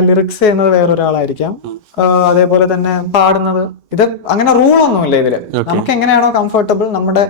ലിറിക്സ് ചെയ്യുന്നത് വേറൊരാളായിരിക്കാം, അതേപോലെ തന്നെ പാടുന്നത്. ഇത് അങ്ങനെ റൂളൊന്നുമില്ല ഇതില്. നമുക്ക് എങ്ങനെയാണോ കംഫർട്ടബിൾ, നമ്മുടെ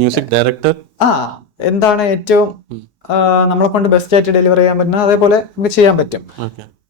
മ്യൂസിക് ഡയറക്ടർ എന്താണ് ഏറ്റവും നമ്മളെ കൊണ്ട് ബെസ്റ്റ് ആയിട്ട് ഡെലിവർ ചെയ്യാൻ പറ്റുന്നത് അതേപോലെ നമുക്ക് ചെയ്യാൻ പറ്റും.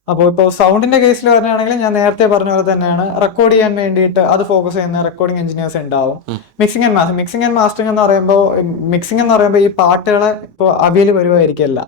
അപ്പോൾ ഇപ്പോൾ സൗണ്ടിന്റെ കേസിൽ പറയുകയാണെങ്കിൽ ഞാൻ നേരത്തെ പറഞ്ഞ പോലെ തന്നെയാണ്, റെക്കോർഡ് ചെയ്യാൻ വേണ്ടിയിട്ട് അത് ഫോക്കസ് ചെയ്യുന്ന റെക്കോർഡിംഗ് എഞ്ചിനീയേഴ്സ് ഉണ്ടാവും. മിക്സിംഗ് ആൻഡ് മാസ്റ്ററിംഗ് എന്ന് പറയുമ്പോൾ ഈ പാട്ടുകളെ ഇപ്പോൾ അവിയൽ വരുമായിരിക്കല്ല,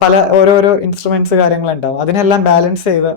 പല ഓരോരോ ഇൻസ്ട്രുമെന്റ്സ് കാര്യങ്ങളുണ്ടാവും. അതിനെല്ലാം ബാലൻസ് ചെയ്ത്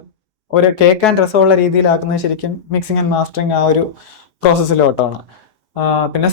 ഒരു കേൾക്കാൻ രസമുള്ള രീതിയിലാക്കുന്നത് ശരിക്കും മിക്സിംഗ് ആൻഡ് മാസ്റ്ററിംഗ് ആ ഒരു പ്രോസസ്സിലോട്ടാണ്. പിന്നെ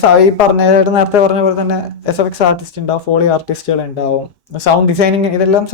നേരത്തെ പറഞ്ഞ പോലെ തന്നെ SFX ആർട്ടിസ്റ്റ് ഉണ്ടാവും, ഫോളി ആർട്ടിസ്റ്റുകൾ ഉണ്ടാവും, സൗണ്ട് ഡിസൈനിങ്, ഇതെല്ലാം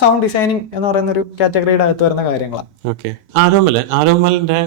സൗണ്ട് ഡിസൈനിങ് എന്ന് പറയുന്ന ഒരു കാറ്റഗറിയുടെ അകത്ത് വരുന്ന കാര്യങ്ങളാണ്. ആരോമലിന്റെ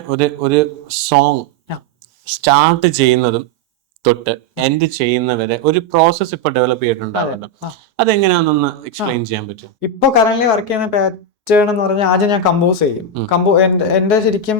ഒരു സോങ് സ്റ്റാർട്ട് ചെയ്യുന്നതും തൊട്ട് എൻഡ് ചെയ്യുന്നവരെ ഒരു പ്രോസസ് ഇപ്പൊ ഡെവലപ്പ് ചെയ്തിട്ടുണ്ടാവുമല്ലോ, അതെങ്ങനെയാണെന്നൊന്ന് എക്സ്പ്ലെയിൻ ചെയ്യാൻ പറ്റും? ഇപ്പൊ കറന്റ് വർക്ക് ചെയ്യുന്ന പാറ്റേൺ എന്ന് പറഞ്ഞാൽ ആദ്യം ഞാൻ കമ്പോസ് ചെയ്യും. എന്റെ ശരിക്കും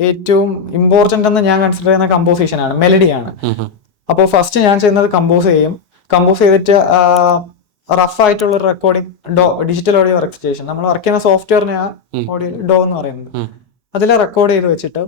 ഏറ്റവും ഇമ്പോർട്ടന്റ് എന്ന് ഞാൻ കൺസിഡർ ചെയ്യുന്ന കമ്പോസിഷൻ ആണ്, മെലഡിയാണ്. അപ്പോൾ ഫസ്റ്റ് ഞാൻ ചെയ്യുന്നത് കമ്പോസ് ചെയ്യും. കമ്പോസ് ചെയ്തിട്ട് റഫ് ആയിട്ടുള്ള ഒരു recording digital audio work station, നമ്മൾ വർക്ക് ചെയ്യുന്ന സോഫ്റ്റ്വെയറിനെ ഓഡിയോ ഡോ എന്ന് പറയുന്നത്, അതിൽ റെക്കോർഡ് ചെയ്ത് വെച്ചിട്ട്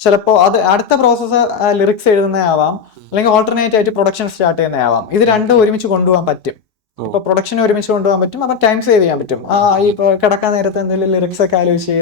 ചിലപ്പോൾ അത് അടുത്ത പ്രോസസ്സ് ലിറിക്സ് എഴുതുന്നതാവാം, അല്ലെങ്കിൽ ഓൾട്ടർനേറ്റ് ആയിട്ട് പ്രൊഡക്ഷൻ സ്റ്റാർട്ട് ചെയ്യുന്നതാവാം. ഇത് രണ്ടും ഒരുമിച്ച് കൊണ്ടുപോകാൻ പറ്റും. ഇപ്പൊ പ്രൊഡക്ഷൻ ഒരുമിച്ച് കൊണ്ടുപോകാൻ പറ്റും, അപ്പൊ ടൈം സേവ് ചെയ്യാൻ പറ്റും. ഈ കിടക്കാൻ നേരത്തെ എന്തെങ്കിലും ലിറിക്സ് ഒക്കെ ആലോചിച്ച്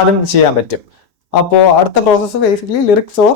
അതും ചെയ്യാൻ പറ്റും. അപ്പോ അടുത്ത process basically lyrics or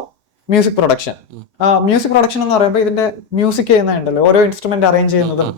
music production. Music production എന്ന് പറയുമ്പോൾ ഇതിന്റെ മ്യൂസിക് ചെയ്യുന്നുണ്ടല്ലോ, ഓരോ ഇൻസ്ട്രുമെന്റ് അറേഞ്ച് ചെയ്യുന്നതും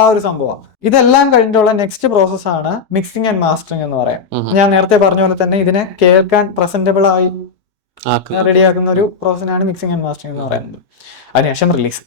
ആ ഒരു സംഭവം. ഇതെല്ലാം കഴിഞ്ഞിട്ടുള്ള നെക്സ്റ്റ് പ്രോസസ് ആണ് മിക്സിംഗ് ആൻഡ് മാസ്റ്ററിംഗ് എന്ന് പറയാം. ഞാൻ നേരത്തെ പറഞ്ഞ പോലെ തന്നെ ഇതിനെ കേൾക്കാൻ പ്രസന്റബിൾ ആയി റെഡിയാക്കുന്ന ഒരു പ്രോസസ്സിനാണ് മിക്സിംഗ് ആൻഡ് മാസ്റ്ററിംഗ് എന്ന് പറയുന്നത്. അതിനുശേഷം റിലീസ്.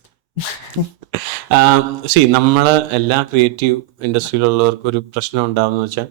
നമ്മള് എല്ലാ ക്രിയേറ്റീവ് ഇൻഡസ്ട്രിയിലുള്ളവർക്ക് ഒരു പ്രശ്നം ഉണ്ടാവുന്ന വെച്ചാൽ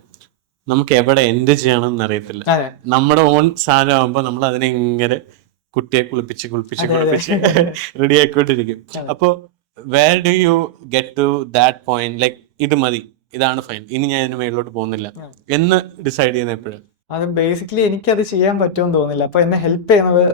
നമുക്ക് എവിടെ എൻഡ് ചെയ്യണമെന്ന് അറിയത്തില്ല. നമ്മുടെ ഓൺ സാധനം ആകുമ്പോൾ നമ്മൾ അതിനെ ഇങ്ങനെ കുട്ടിയെ കുളിപ്പിച്ച് റെഡി ആയിക്കൊണ്ടിരിക്കും. അപ്പോ where do you get to that point, like ഇത് മതി, ഇതാണ് ഫൈൻ, ഇനി ഞാൻ ഇതിന് മേളിലോട്ട് പോകുന്നില്ല എന്ന് ഡിസൈഡ് ചെയ്യുന്ന എപ്പോഴും? അത് ബേസിക്കലി എനിക്കത് ചെയ്യാൻ പറ്റുമെന്ന് തോന്നുന്നില്ല. അപ്പൊ എന്നെ ഹെൽപ്പ് ചെയ്യുന്നത്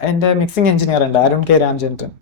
എന്റെ മിക്സിംഗ് എഞ്ചിനീയർ ഉണ്ട്, അരുൺ കെ രാമചന്ദ്രൻ.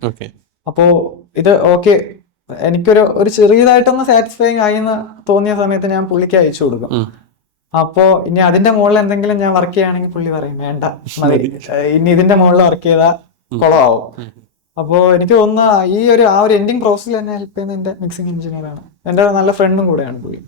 അപ്പോ ഇത് ഓക്കെ എനിക്കൊരു ചെറിയതായിട്ടൊന്ന് സാറ്റിസ്ഫൈങ് ആയി എന്ന് തോന്നിയ സമയത്ത് ഞാൻ പുള്ളിക്ക് അയച്ചു കൊടുക്കും. അപ്പോ ഇനി അതിന്റെ മുകളിൽ എന്തെങ്കിലും ഞാൻ വർക്ക് ചെയ്യുകയാണെങ്കിൽ പുള്ളി പറയും വേണ്ട മതി, ഇനി ഇതിന്റെ മുകളിൽ വർക്ക് ചെയ്താൽ കുളമാവും. അപ്പോ എനിക്ക് തോന്നുന്ന ആ ഒരു എൻഡിങ് പ്രോസസ്സിൽ എന്നെ ഹെൽപ്പ് ചെയ്യുന്ന എന്റെ മിക്സിംഗ് എഞ്ചിനീയർ ആണ്, എന്റെ നല്ല ഫ്രണ്ടും കൂടെയാണ് പുള്ളി.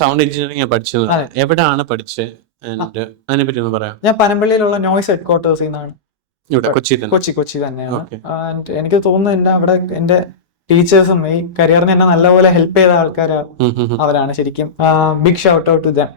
സൗണ്ട് എഞ്ചിനീയറിംഗ് പഠിച്ചത് എവിടെയാണ് പഠിച്ചത്? അതിനെ പറ്റി ഒന്ന് പറയാം. ഞാൻ പനമ്പള്ളിയിലുള്ള നോയ്സ് ഹെഡ് ക്വാർട്ടേഴ്സിൽ നിന്നാണ്, കൊച്ചി തന്നെയാണ്. എനിക്ക് തോന്നുന്നു അവിടെ എന്റെ ടീച്ചേഴ്സും ഈ കരിയറിനെ എന്നെ നല്ലപോലെ ഹെൽപ്പ് ചെയ്ത ആൾക്കാർ അവരാണ് ശരിക്കും. Big shout out to them.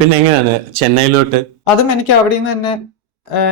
പിന്നെ എങ്ങനെയാണ് ചെന്നൈയിലോട്ട്? അതും എനിക്ക് അവിടെ നിന്ന് തന്നെ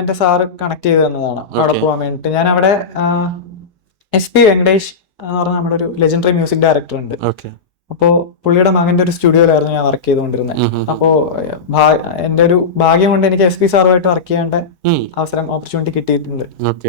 എന്റെ സാറ് കണക്ട് ചെയ്ത് തന്നതാണ് അവിടെ പോകാൻ വേണ്ടിട്ട്. ഞാൻ അവിടെ SP വെങ്കടേഷ് എന്ന് പറഞ്ഞ നമ്മുടെ ഒരു ലെജൻഡറി മ്യൂസിക് ഡയറക്ടർ ഉണ്ട്. അപ്പോ പുള്ളിയുടെ മകന്റെ ഒരു സ്റ്റുഡിയോയിലായിരുന്നു ഞാൻ വർക്ക് ചെയ്തുകൊണ്ടിരുന്നത്. അപ്പോ എന്റെ ഒരു ഭാഗ്യം കൊണ്ട് എനിക്ക് SP സാറുമായിട്ട് വർക്ക് ചെയ്യേണ്ട അവസരം, ഓപ്പർച്യൂണിറ്റി കിട്ടിയിട്ടുണ്ട്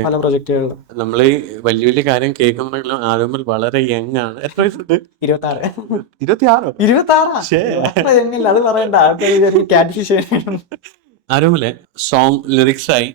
പല പ്രൊജക്ടുകളിലും. നമ്മൾ ഈ വലിയ വലിയ കാര്യം കേൾക്കുമ്പോഴെങ്കിലും ആരോമൽ വളരെ യങ് ആണ്. എത്ര വയസ്സുണ്ട്? 26. അത് പറയണ്ട, ആരോമലെ സോങ് ലിറിക്സ് ആയി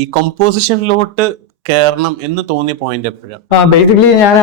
ഈ കമ്പോസിഷനിലോട്ട് കേറണം എന്ന് തോന്നിയ പോയിന്റ് എപ്പോഴാണ്? ബേസിക്കലി ഞാൻ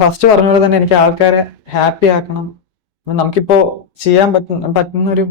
ഫസ്റ്റ് പറഞ്ഞ പോലെ തന്നെ എനിക്ക് ആൾക്കാരെ ഹാപ്പി ആക്കണം. നമുക്കിപ്പോ ചെയ്യാൻ പറ്റുന്ന ഒരു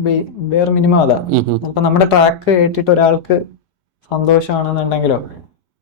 വേറെ മിനിമം അതാ. അപ്പൊ നമ്മുടെ ട്രാക്ക് കേട്ടിട്ട് ഒരാൾക്ക് സന്തോഷമാണെന്നുണ്ടെങ്കിലോ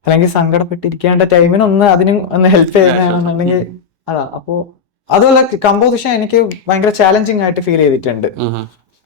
അല്ലെങ്കിൽ സങ്കടപ്പെട്ടിരിക്കേണ്ട ടൈമിനൊന്ന് അതിനും ഒന്ന് ഹെൽപ്പ് ചെയ്യുന്നതാണെന്നുണ്ടെങ്കിൽ അതാ. അപ്പോ അതുപോലെ കമ്പോസിഷൻ എനിക്ക് ഭയങ്കര ചാലഞ്ചിങ് ആയിട്ട് ഫീൽ ചെയ്തിട്ടുണ്ട്.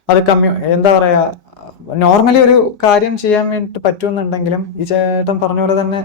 അത് എന്താ പറയാ, നോർമലി ഒരു കാര്യം ചെയ്യാൻ വേണ്ടിട്ട് പറ്റുമെന്നുണ്ടെങ്കിലും ഈ ചേട്ടൻ പറഞ്ഞ പോലെ തന്നെ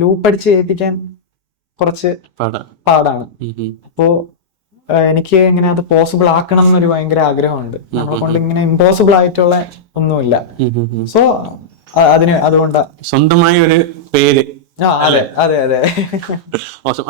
ലൂപ്പ് അടിച്ച് ഏൽപ്പിക്കാൻ കുറച്ച് പാടാണ്. അപ്പോ എനിക്ക് ഇങ്ങനെ അത് പോസിബിൾ ആക്കണം എന്നൊരു ഭയങ്കര ആഗ്രഹമുണ്ട്. നമ്മളെ കൊണ്ട് ഇങ്ങനെ ഇമ്പോസിബിൾ ആയിട്ടുള്ള ഒന്നുമില്ല. സോ അതുകൊണ്ടാ സ്വന്തമായി ഒരു പേര്. അതെ അതെ അതെ.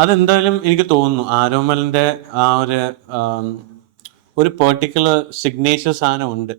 അതെന്തായാലും എനിക്ക് തോന്നുന്നു ആരോമലിന്റെ ആ ഒരു പെർട്ടിക്കുലർ സിഗ്നേച്ചർ സാധനം ഉണ്ട്.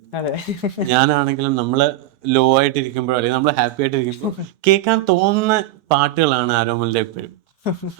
ഞാനാണെങ്കിലും നമ്മള് ലോ ആയിട്ടിരിക്കുമ്പോഴോ അല്ലെങ്കിൽ നമ്മള് ഹാപ്പി ആയിട്ടിരിക്കുമ്പോൾ കേൾക്കാൻ തോന്നുന്ന പാട്ടുകളാണ് ആരോമലിന്റെ എപ്പോഴും.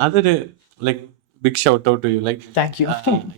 അതൊരു like big shout out to you. Like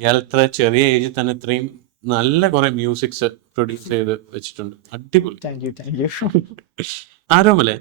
ഇയാൾ ഇത്ര ചെറിയ ഏജിൽ തന്നെ ഇത്രയും നല്ല കുറെ മ്യൂസിക്സ് പ്രൊഡ്യൂസ് ചെയ്ത് വെച്ചിട്ടുണ്ട്. അടിപൊളി. ആരോമലെ,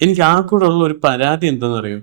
എനിക്ക് ആ കൂടെ ഉള്ള ഒരു പരാതി എന്താന്ന് അറിയോ?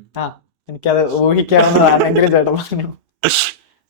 എനിക്കത് ഊഹിക്കാവുന്നതാണെങ്കിലും ചേട്ടൻ പറഞ്ഞു.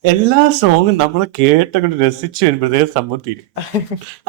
എല്ലാ സോങ്ങും നമ്മൾ കേട്ടൊക്കെ രസിച്ചു വരുമ്പോഴത്തേക്ക് സംഭവം തീരും.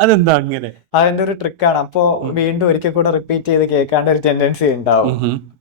അതെന്താ അങ്ങനെ? അതിന്റെ ഒരു ട്രിക്കാണ്. അപ്പോ വീണ്ടും ഒരിക്കൽ കൂടെ റിപ്പീറ്റ് ചെയ്ത് കേൾക്കാണ്ട് ഒരു ടെൻഡൻസി ഉണ്ടാവും.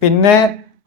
പിന്നെ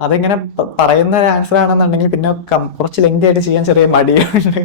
അതിങ്ങനെ പറയുന്ന ഒരു ആൻസർ ആണെന്നുണ്ടെങ്കിൽ പിന്നെ കുറച്ച് ലെങ്തി ആയിട്ട് ചെയ്യാൻ ചെറിയ മടിയുണ്ട്.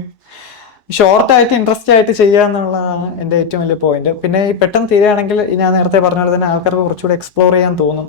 ഷോർട്ടായിട്ട് ഇൻട്രസ്റ്റ് ആയിട്ട് ചെയ്യുക എന്നുള്ളതാണ് എന്റെ ഏറ്റവും വലിയ പോയിന്റ്. പിന്നെ ഈ പെട്ടെന്ന് തീരുകയാണെങ്കിൽ ഞാൻ നേരത്തെ പറഞ്ഞ പോലെ തന്നെ ആൾക്കാർക്ക് കുറച്ചുകൂടെ എക്സ്പ്ലോർ ചെയ്യാൻ തോന്നും.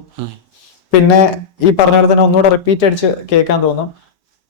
പിന്നെ ഈ പറഞ്ഞ പോലെ തന്നെ ഒന്നുകൂടെ റിപ്പീറ്റ് അടിച്ച് കേൾക്കാൻ തോന്നും.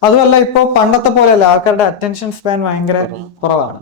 അതുമല്ല ഇപ്പൊ പണ്ടത്തെ പോലെയല്ല, ആൾക്കാരുടെ അറ്റൻഷൻ സ്പാൻ ഭയങ്കര കുറവാണ്.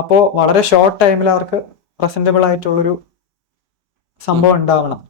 അപ്പോ വളരെ ഷോർട്ട് ടൈമിൽ അവർക്ക് പ്രസന്റബിൾ ആയിട്ടുള്ളൊരു സംഭവം ഉണ്ടാവണം.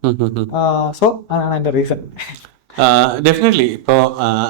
സോ അതാണ് എന്റെ റീസൺ. ഡെഫിനറ്റ്ലി. ഇപ്പോ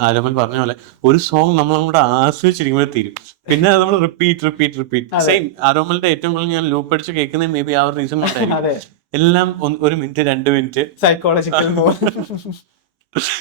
ആരോമൽ പറഞ്ഞ പോലെ ഒരു സോങ് നമ്മളോട് ആസ്വദിച്ചിരിക്കുമ്പോൾ തീരും. പിന്നെ നമ്മൾ റിപ്പീറ്റ്. സെയിം ആരോമലിന്റെ ഏറ്റവും കൂടുതൽ ഞാൻ ലൂപ്പ് അടിച്ച് കേൾക്കുന്നത് മേ ബി ആ ഒരു റീസൺ ഉണ്ടായിരിക്കും. എല്ലാം 1 മിനിറ്റ് 2 മിനിറ്റ്. സൈക്കോളജിക്കൽ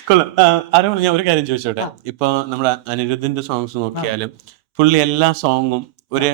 കൊള്ളാം. ആരോ ഞാൻ ഒരു കാര്യം ചോദിച്ചോട്ടെ, ഇപ്പൊ നമ്മുടെ അനിരുദ്ധിന്റെ സോങ്സ് നോക്കിയാലും പുള്ളി എല്ലാ സോങ്ങും ഒരു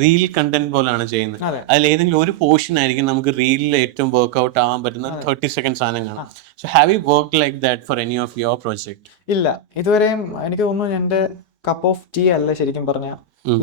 റീൽ കണ്ടന്റ് പോലാണ് ചെയ്യുന്നത്. അതിൽ ഏതെങ്കിലും ഒരു പോർഷൻ ആയിരിക്കും നമുക്ക് റീലിൽ ഏറ്റവും വർക്ക്ഔട്ട് ആവാൻ പറ്റുന്ന 30 സെക്കൻഡ് സാധനം കാണാം. So have you work like that for any of your project? ഇല്ല, ഇതുവരെയും എനിക്ക് തോന്നുന്നു എന്റെ കപ്പ് ഓഫ് ടീ അല്ല ശരിക്കും പറഞ്ഞ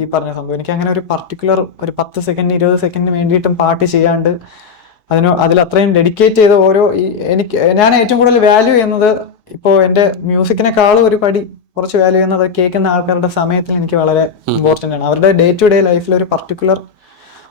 ഈ പറഞ്ഞ സംഭവം. എനിക്ക് അങ്ങനെ ഒരു പർട്ടിക്കുലർ ഒരു 10 സെക്കൻഡ് 20 സെക്കൻഡ് വേണ്ടിയിട്ടും പാട്ട് ചെയ്യാണ്ട് അതിൽ അത്രയും ഡെഡിക്കേറ്റ് ചെയ്ത് ഞാൻ ഏറ്റവും കൂടുതൽ വാല്യൂ ചെയ്യുന്നത് ഇപ്പോൾ എൻ്റെ മ്യൂസിക്കിനെക്കാളും ഒരു പടി കുറച്ച് വാല്യൂ ചെയ്യുന്നത് കേൾക്കുന്ന ആൾക്കാരുടെ സമയത്തിൽ എനിക്ക് വളരെ ഇമ്പോർട്ടൻ്റ് ആണ്. അവരുടെ ഡേ ടു ഡേ ലൈഫിൽ ഒരു പർട്ടിക്കുലർ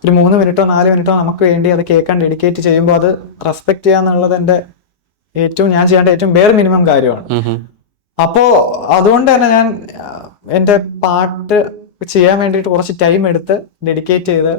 ഒരു 3 മിനിറ്റോ 4 മിനിറ്റോ നമുക്ക് വേണ്ടി അത് കേൾക്കാൻ ഡെഡിക്കേറ്റ് ചെയ്യുമ്പോൾ അത് റെസ്പെക്ട് ചെയ്യുക എന്നുള്ളത് ഞാൻ ചെയ്യേണ്ട ഏറ്റവും ബെയർ മിനിമം കാര്യമാണ്. അപ്പോ അതുകൊണ്ട് തന്നെ ഞാൻ എൻ്റെ പാട്ട് ചെയ്യാൻ വേണ്ടിയിട്ട് കുറച്ച് ടൈം എടുത്ത് ഡെഡിക്കേറ്റ് ചെയ്ത്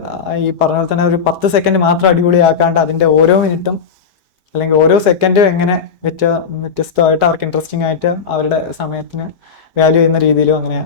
ഈ പറഞ്ഞ പോലെ തന്നെ ഒരു 10 സെക്കൻഡ് മാത്രം അടിപൊളിയാക്കാണ്ട് അതിന്റെ ഓരോ മിനിറ്റും അല്ലെങ്കിൽ ഓരോ സെക്കൻഡും എങ്ങനെ വ്യത്യസ്തമായിട്ട് അവർക്ക് ഇൻട്രസ്റ്റിംഗ് ആയിട്ട് അവരുടെ സമയത്തിന് വാല്യൂ ചെയ്യുന്ന രീതിയിലും അങ്ങനെ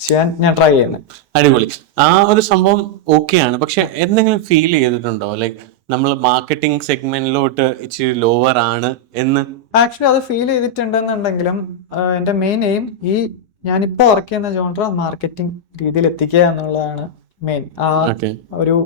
ചെയ്യാൻ ഞാൻ ട്രൈ ചെയ്യുന്നത്. അടിപൊളി. ആ ഒരു സംഭവം ഓക്കെയാണ്. പക്ഷെ എന്തെങ്കിലും ഫീൽ ചെയ്തിട്ടുണ്ടോ ലൈക്ക് നമ്മൾ മാർക്കറ്റിംഗ് സെഗ്മെന്റിലോട്ട് ഇച്ചിരി ലോവർ ആണ് എന്ന്? ആക്ച്വലി അത് ഫീൽ ചെയ്തിട്ടുണ്ടെന്നുണ്ടെങ്കിലും എൻ്റെ മെയിൻ എയിം ഞാനിപ്പോ വർക്ക് ചെയ്യുന്ന ജോൺറ മാർക്കറ്റിംഗ് രീതിയിൽ എത്തിക്കുക എന്നുള്ളതാണ് മെയിൻ. ഒരു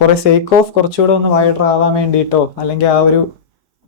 ഫോർ എ സേക്ക് ഓഫ് കുറച്ചുകൂടെ ഒന്ന് വൈഡർ ആവാൻ വേണ്ടിയിട്ടോ അല്ലെങ്കിൽ ആ ഒരു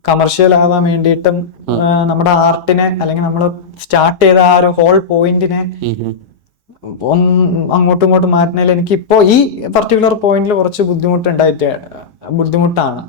കമേർഷ്യൽ ആവാൻ വേണ്ടിയിട്ടും നമ്മുടെ ആർട്ടിനെ അല്ലെങ്കിൽ നമ്മൾ സ്റ്റാർട്ട് ചെയ്ത ആ ഒരു ഹോൾ പോയിന്റിനെ അങ്ങോട്ടും ഇങ്ങോട്ടും മാറ്റുന്നതിൽ എനിക്ക് ഇപ്പോ ഈ പർട്ടിക്കുലർ പോയിന്റിൽ കുറച്ച് ബുദ്ധിമുട്ടാണ്.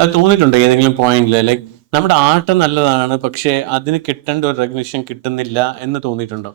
അത് തോന്നിയിട്ടുണ്ടോ ഏതെങ്കിലും പോയിന്റിൽ ലൈക്ക് നമ്മുടെ ആർട്ട് നല്ലതാണ് പക്ഷെ അതിന് കിട്ടേണ്ട ഒരു റെക്കഗ്നിഷൻ കിട്ടുന്നില്ല എന്ന് തോന്നിയിട്ടുണ്ടോ?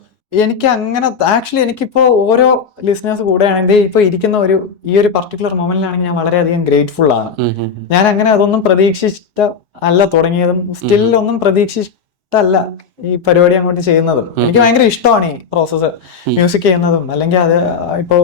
എനിക്ക് അങ്ങനെ ആക്ച്വലി എനിക്കിപ്പോ ഓരോ ലിസണേഴ്സ് കൂടെയാണെങ്കിൽ ഇപ്പൊ ഇരിക്കുന്ന ഈ ഒരു പർട്ടിക്കുലർ മൊമെന്റിലാണെങ്കിൽ ഞാൻ വളരെയധികം ഗ്രേറ്റ്ഫുൾ ആണ്. ഞാൻ അങ്ങനെ അതൊന്നും പ്രതീക്ഷിച്ചിട്ട് അല്ല തുടങ്ങിയതും സ്റ്റിൽ ഒന്നും പ്രതീക്ഷിച്ചിട്ടല്ല ഈ പരിപാടി അങ്ങോട്ട് ചെയ്യുന്നതും. എനിക്ക് ഭയങ്കര ഇഷ്ടമാണ് ഈ പ്രോസസ്സ്, മ്യൂസിക് ചെയ്യുന്നതും അല്ലെങ്കിൽ അത് ഇപ്പോ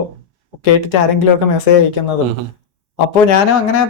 കേട്ടിട്ട് ആരെങ്കിലും ഒക്കെ മെസ്സേജ് അയക്കുന്നതും. അപ്പോ ഞാനും അങ്ങനെ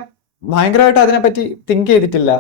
ഭയങ്കരമായിട്ട് അതിനെപ്പറ്റി തിങ്ക് ചെയ്തിട്ടില്ല.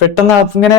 പെട്ടെന്ന് ഇങ്ങനെ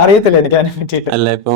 അറിയത്തില്ല എനിക്ക് അതിനെ പറ്റിയിട്ട്. അല്ല ഇപ്പൊ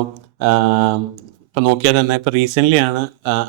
നോക്കിയാൽ തന്നെ ഇപ്പൊ റീസെന്റ് ആണ്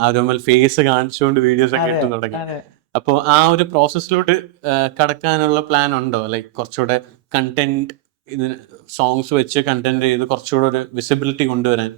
ആരോമൽ ഫേസ് കാണിച്ചുകൊണ്ട് വീഡിയോസ് ഒക്കെ ഇട്ട് തുടങ്ങി. അപ്പൊ ആ ഒരു പ്രോസസ്സിലോട്ട് കടക്കാനുള്ള പ്ലാൻ ഉണ്ടോ? ലൈക്ക് കുറച്ചുകൂടെ കണ്ടന്റ് സോങ്സ് വെച്ച് കണ്ടന്റ് ചെയ്ത് കുറച്ചുകൂടെ ഒരു വിസിബിലിറ്റി കൊണ്ടുവരാൻ?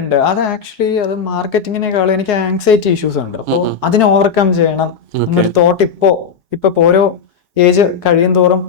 ഉണ്ട്. അത് ആക്ച്വലി അത് മാർക്കറ്റിങ്ങിനേക്കാളും എനിക്ക് ആങ്സൈറ്റി ഇഷ്യൂസ് ഉണ്ട്. അപ്പൊ അതിനെ ഓവർകം ചെയ്യണം എന്നൊരു തോട്ട് ഇപ്പൊ ഓരോ ഏജ് കഴിയും തോറും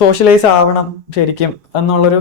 സോഷ്യലൈസ് ആവണം ശരിക്കും എന്നുള്ളൊരു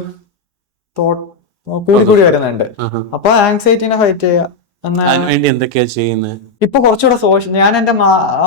തോട്ട് കൂടി വരുന്നുണ്ട്. അപ്പൊ ആങ്സൈറ്റിനെ ഫൈറ്റ് ചെയ്യുക. എന്തൊക്കെയാ ചെയ്യുന്നത്? ഇപ്പൊ കുറച്ചുകൂടെ ഞാൻ എന്റെ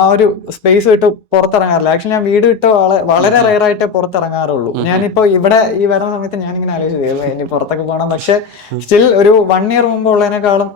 ആ ഒരു സ്പേസ് വിട്ട് പുറത്തിറങ്ങാറില്ല. ആക്ച്വലി ഞാൻ വീട് വിട്ട് വളരെ റെയർ ആയിട്ടേ പുറത്തിറങ്ങാറുള്ളൂ. ഞാനിപ്പോ ഇവിടെ ഈ വരുന്ന സമയത്ത് ഞാനിങ്ങനെ ആലോചിച്ചു ഇനി പുറത്തൊക്കെ പോകണം. പക്ഷെ സ്റ്റിൽ ഒരു 1 ഇയർ മുമ്പ് ഉള്ളതിനേക്കാളും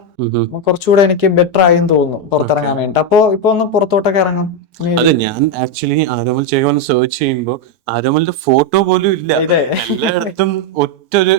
കുറച്ചുകൂടെ എനിക്ക് ബെറ്റർ ആയെന്ന് തോന്നുന്നു പുറത്തിറങ്ങാൻ വേണ്ടി. അപ്പൊ ഇപ്പൊ ഒന്ന് പുറത്തോട്ടൊക്കെ ഇറങ്ങും. അതെ, ഞാൻ ആക്ച്വലി ആരോമൽ ചെയ്യുമെന്ന് സെർച്ച് ചെയ്യുമ്പോ ആരോമലിന്റെ ഫോട്ടോ പോലും ഇല്ല. എല്ലായിടത്തും ഒറ്റൊരു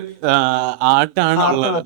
ആർട്ടാണ് ഉള്ളത്.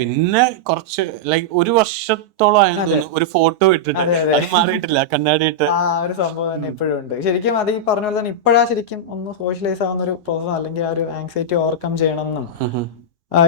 പിന്നെ കുറച്ച് ലൈക്ക് 1 വർഷത്തോളം ആയിരുന്നു ഒരു ഫോട്ടോ ഇട്ടിട്ട്, അത് മാറിയിട്ടില്ല, കണ്ണാടി ഇട്ട്. ആ ഒരു സംഭവം തന്നെ ഇപ്പോഴും ഉണ്ട്. ശരിക്കും അത് ഈ പറഞ്ഞ പോലെ തന്നെ ഇപ്പോഴാ ശരിക്കും ഒന്ന് സോഷ്യലൈസ് ആവുന്ന ഒരു പ്രോസസ് അല്ലെങ്കിൽ ആ ഒരു ആങ്സൈറ്റി ഓവർകം ചെയ്യണം എന്നും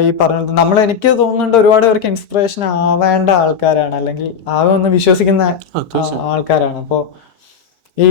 ഈ പറഞ്ഞ എനിക്ക് തോന്നുന്നുണ്ട് ഒരുപാട് പേർക്ക് ഇൻസ്പിറേഷൻ ആവേണ്ട ആൾക്കാരാണ് അല്ലെങ്കിൽ ആവുമെന്ന് വിശ്വസിക്കുന്ന ആൾക്കാരാണ്. അപ്പോ ഈ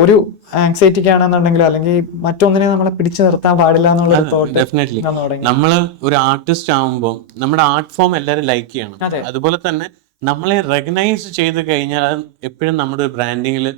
ഒരു ആങ്സൈറ്റിക്കാണെന്നുണ്ടെങ്കിൽ അല്ലെങ്കിൽ മറ്റൊന്നിനെ നമ്മളെ പിടിച്ചു നിർത്താൻ പാടില്ല എന്നുള്ള ഡെഫിനറ്റ്ലി നമ്മള് ഒരു ആർട്ടിസ്റ്റ് ആവുമ്പോൾ നമ്മുടെ ആർട്ട് ഫോം എല്ലാവരും ലൈക്ക് ചെയ്യണം. അതുപോലെ തന്നെ നമ്മളെ റെക്കഗ്നൈസ് ചെയ്ത് കഴിഞ്ഞാൽ അത് എപ്പോഴും നമ്മുടെ ബ്രാൻഡിങ്ങിൽ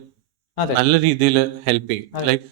നല്ല രീതിയിൽ ഹെൽപ്പ് ചെയ്യും. ലൈക്ക്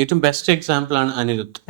ഏറ്റവും ബെസ്റ്റ് എക്സാമ്പിൾ ആണ് അനിരുദ്ധ്.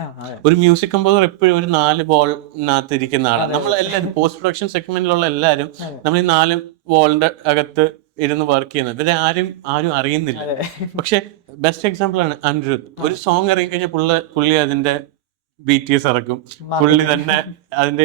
ഒരു മ്യൂസിക് കമ്പോസർ എപ്പോഴും ഒരു 4 ബോളിനകത്ത് ഇരിക്കുന്ന ആളാണ്. നമ്മൾ എല്ലാവരും പോസ്റ്റ് പ്രൊഡക്ഷൻ സെഗ്മെന്റിലുള്ള എല്ലാവരും നമ്മൾ ഈ 4 ബോളിന്റെ അകത്ത് ഇരുന്ന് വർക്ക് ചെയ്യുന്നത്. ഇവരെ ആരും അറിയുന്നില്ല. പക്ഷെ ബെസ്റ്റ് എക്സാമ്പിൾ ആണ് അനിരുദ്ധ്. ഒരു സോങ് ഇറങ്ങി കഴിഞ്ഞാൽ പുള്ളി അതിന്റെ BTS ഇറക്കും, പുള്ളി തന്നെ അതിന്റെ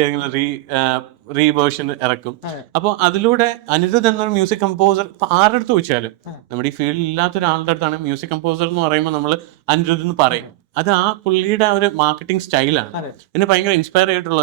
റീവേർഷൻ ഇറക്കും. അപ്പൊ അതിലൂടെ അനിരുദ്ധ് എന്നൊരു മ്യൂസിക് കമ്പോസർ ഇപ്പൊ ആരുടെ അടുത്ത് ചോദിച്ചാലും, നമ്മുടെ ഈ ഫീൽഡിൽ ഇല്ലാത്ത ഒരാളുടെ അടുത്താണ് മ്യൂസിക് കമ്പോസർ എന്ന് പറയുമ്പോൾ നമ്മൾ അനിരുദ്ധ് എന്ന് പറയും. അത് ആ പുള്ളിയുടെ ഒരു മാർക്കറ്റിംഗ് സ്റ്റൈലാണ്. എന്നെ ഭയങ്കര ഇൻസ്പയർ ആയിട്ടുള്ള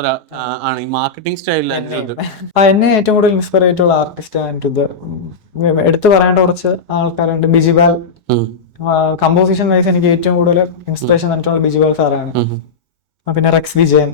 ആണ് ഈ മാർക്കറ്റിംഗ് സ്റ്റൈലിൽ അനിരുദ്ധ്. എന്നെ ഏറ്റവും കൂടുതൽ ഇൻസ്പയർ ആയിട്ടുള്ള ആർട്ടിസ്റ്റ് അനിരുദ്ധ്. എടുത്തു പറയേണ്ട കുറച്ച് ആൾക്കാരുണ്ട്. ബിജിബാൽ, കമ്പോസിഷൻ വൈസ് എനിക്ക് ഏറ്റവും കൂടുതൽ ഇൻസ്പിറേഷൻ തന്നിട്ടുള്ള ബിജിബാൽ സാറാണ്. പിന്നെ റെക്സ് വിജയൻ,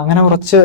അങ്ങനെ കുറച്ച്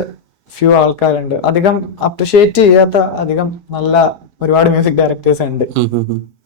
ഫ്യൂ ആൾക്കാരുണ്ട്. അധികം അപ്രിഷിയേറ്റ് ചെയ്യാത്ത അധികം നല്ല ഒരുപാട് മ്യൂസിക് ഡയറക്ടേഴ്സ് ഉണ്ട്.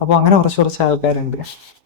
അപ്പൊ അങ്ങനെ കുറച്ച് ആൾക്കാരുണ്ട്.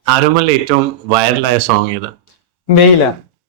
ആരോമലിന്റെ ഏറ്റവും വൈറലായ സോങ് ഏതാ? വെയില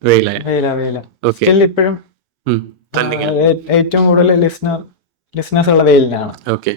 വെയിലായ. വെയില വെയില ഓക്കെ. സ്റ്റിൽ ഇപ്പോഴും ട്രെൻഡിങ്. ഏറ്റവും കൂടുതൽ ലിസണേഴ്സ് ഉള്ള വെയിലിനാണ്. ഓക്കെ.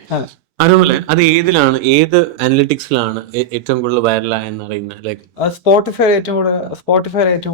ആരോമല് അത് ഏതിലാണ്, ഏത് അനലിറ്റിക്സിലാണ് ഏറ്റവും കൂടുതൽ വൈറലായെന്ന് അറിയുന്നത്? ലൈക്ക് സ്പോട്ടിഫൈ ഏറ്റവും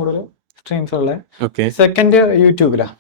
കൂടുതൽ സ്ട്രീംസ് ഉള്ള. ഓക്കെ. സെക്കൻഡ് യൂട്യൂബിലാണ്.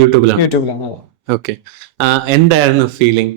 യൂട്യൂബിലാണ്. ഓക്കെ. എന്തായിരുന്നു ഫീലിംഗ്?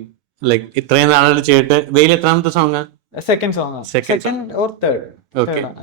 ലൈക്ക് ഇത്രയും നാളുകൾ ചെയ്തിട്ട് വെയിൽ എത്രാമത്തെ സോങ്ങാ? Second song, second or third.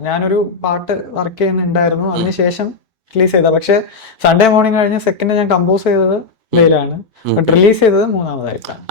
ഞാനൊരു പാട്ട് വർക്ക് ചെയ്യുന്നുണ്ടായിരുന്നു, അതിനുശേഷം റിലീസ് ചെയ്ത. പക്ഷെ സൺഡേ മോർണിംഗ് കഴിഞ്ഞ് സെക്കൻഡ് ഞാൻ കമ്പോസ് ചെയ്തത് വെയിലാണ്, ബട്ട് റിലീസ് ചെയ്തത് മൂന്നാമതായിട്ടാണ്.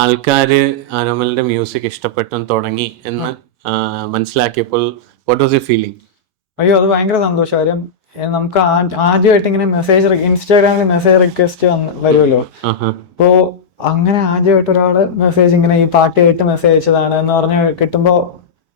ആൾക്കാര് ആരോമലിന്റെ മ്യൂസിക് ഇഷ്ടപ്പെട്ടു തുടങ്ങി എന്ന് മനസ്സിലാക്കിയപ്പോൾ വാട്ട് വാസ് യു ഫീലിംഗ്? അയ്യോ, അത് ഭയങ്കര സന്തോഷം. കാര്യം നമുക്ക് ആദ്യമായിട്ട് ഇങ്ങനെ ഇൻസ്റ്റാഗ്രാമിൽ മെസ്സേജ് റിക്വസ്റ്റ് വരുമല്ലോ. അപ്പോ അങ്ങനെ ആദ്യമായിട്ട് ഒരാള് മെസ്സേജ് ഇങ്ങനെ ഈ പാട്ട് കേട്ട് മെസ്സേജ് അയച്ചതാണ് എന്ന് പറഞ്ഞ് കിട്ടുമ്പോ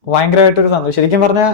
ഭയങ്കരമായിട്ടൊരു സന്തോഷം. ശരിക്കും പറഞ്ഞാൽ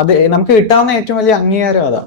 അത് നമുക്ക് കിട്ടാവുന്ന ഏറ്റവും വലിയ അംഗീകാരം അതാ.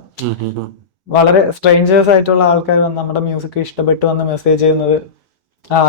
വളരെ സ്ട്രേഞ്ചേഴ്സ് ആയിട്ടുള്ള ആൾക്കാർ വന്ന് നമ്മുടെ മ്യൂസിക് ഇഷ്ടപ്പെട്ടു വന്ന് മെസ്സേജ് ചെയ്യുന്നത്,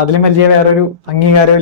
അതിലും വലിയ വേറൊരു അംഗീകാരം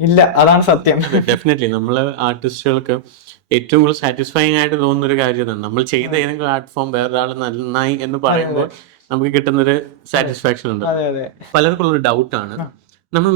ഇല്ല. അതാണ് സത്യം. ഡെഫിനറ്റ്ലി നമ്മള് ആർട്ടിസ്റ്റുകൾക്ക് ഏറ്റവും കൂടുതൽ സാറ്റിസ്ഫൈങ് ആയിട്ട് തോന്നുന്ന ഒരു കാര്യം തന്നെ, നമ്മൾ ചെയ്ത ഏതെങ്കിലും ആർട്ട് ഫോം വേറൊരാൾ നന്നായി എന്ന് പറയുമ്പോൾ നമുക്ക് കിട്ടുന്നൊരു സാറ്റിസ്ഫാക്ഷൻ ഉണ്ട്. പലർക്കും ഒരു ഡൗട്ടാണ്, നമ്മൾ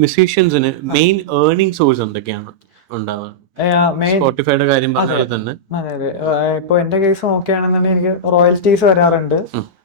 മ്യൂസീഷ്യൻസിന് മെയിൻ ഏർണിംഗ് സോഴ്സ് എന്തൊക്കെയാണ് ഉണ്ടാവുക? സ്പോട്ടിഫൈയുടെ കാര്യം പറഞ്ഞാൽ തന്നെ. അതെ. ഇപ്പൊ എന്റെ കേസ് നോക്കുകയാണെന്നുണ്ടെങ്കിൽ എനിക്ക് റോയൽറ്റീസ് വരാറുണ്ട്.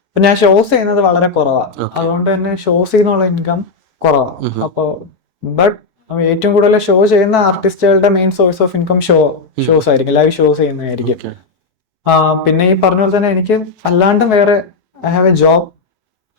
ഇപ്പൊ ഞാൻ ഷോസ് ചെയ്യുന്നത് വളരെ കുറവാണ്, അതുകൊണ്ട് തന്നെ ഷോസിൽ നിന്നുള്ള ഇൻകം കുറവാണ്. അപ്പൊ ബട്ട് ഏറ്റവും കൂടുതൽ ഷോ ചെയ്യുന്ന ആർട്ടിസ്റ്റുകളുടെ main source of income shows ആയിരിക്കും, ലൈവ് ഷോസ് ചെയ്യുന്നതായിരിക്കും. പിന്നെ ഈ പറഞ്ഞ പോലെ തന്നെ എനിക്ക് അല്ലാണ്ടും വേറെ ഐ ഹാവ് എ ജോബ്,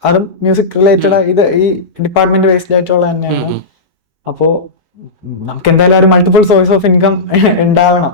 അതും മ്യൂസിക് റിലേറ്റഡ്. ഇത് ഈ ഡിപ്പാർട്ട്മെന്റ് ബേസ്ഡ് ആയിട്ടുള്ള തന്നെയാണ്. അപ്പോ നമുക്ക് എന്തായാലും ഒരു മൾട്ടിപ്പിൾ സോഴ്സ് ഓഫ് ഇൻകം ഉണ്ടാവണം.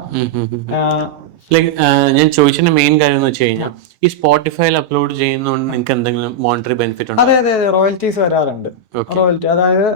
ഞാൻ ചോദിച്ചതിന്റെ മെയിൻ കാര്യം എന്ന് വെച്ച് കഴിഞ്ഞാൽ, ഈ സ്പോട്ടിഫൈയിൽ അപ്ലോഡ് ചെയ്യുന്നതുകൊണ്ട് നിങ്ങൾക്ക് എന്തെങ്കിലും മോണിറ്ററി ബെനിഫിറ്റ് ഉണ്ടോ? അതെ, റോയൽറ്റീസ് വരാറുണ്ട്. റോയൽറ്റി അതായത്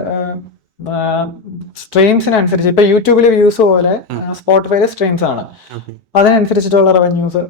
സ്ട്രീംസിനനുസരിച്ച്, ഇപ്പൊ യൂട്യൂബിലെ വ്യൂസ് പോലെ സ്പോട്ടിഫൈയിലെ സ്ട്രീംസ് ആണ്, അതിനനുസരിച്ചിട്ടുള്ള റവന്യൂസ്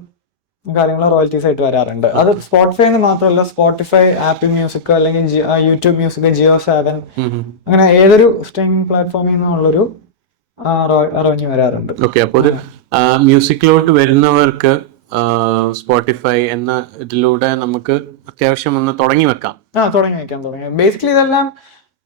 കാര്യങ്ങൾ റോയൽറ്റീസ് ആയിട്ട് വരാറുണ്ട്. അത് സ്പോട്ടിഫൈന്ന് മാത്രമല്ല, സ്പോട്ടിഫൈ, ആപ്പിൾ മ്യൂസിക്, അല്ലെങ്കിൽ യൂട്യൂബ് മ്യൂസിക്, ജിയോ സാവൻ, അങ്ങനെ ഏതൊരു സ്ട്രീമിംഗ് പ്ലാറ്റ്ഫോമിൽ നിന്നുള്ളൊരു റവന്യൂ വരാറുണ്ട്. ഓക്കെ. അപ്പോൾ ഒരു മ്യൂസിക്കിലോട്ട് വരുന്നവർക്ക് സ്പോട്ടിഫൈ എന്ന ഇതിലൂടെ നമുക്ക് അത്യാവശ്യം ഒന്ന് തുടങ്ങി വെക്കാം. തുടങ്ങി. ബേസിക്കലി ഇതെല്ലാം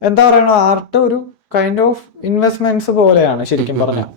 എന്താ പറയണ, ആർട്ട് ഒരു കൈൻഡ് ഓഫ് ഇൻവെസ്റ്റ്മെന്റ്സ് പോലെയാണ് ശരിക്കും പറഞ്ഞാൽ.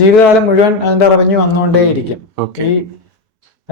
ജീവിതകാലം മുഴുവൻ അതിന്റെ റവന്യൂ വന്നുകൊണ്ടേയിരിക്കും. ഈ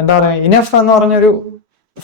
എന്താ പറയാ, ഇനഫ് എന്ന് പറഞ്ഞൊരു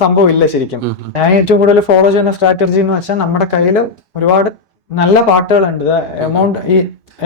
സംഭവം ഇല്ല ശരിക്കും. ഞാൻ ഏറ്റവും കൂടുതൽ ഫോളോ ചെയ്യുന്ന സ്ട്രാറ്റജി എന്ന് വെച്ചാൽ, നമ്മുടെ കയ്യിൽ ഒരുപാട് നല്ല പാട്ടുകളുണ്ട്. ഈ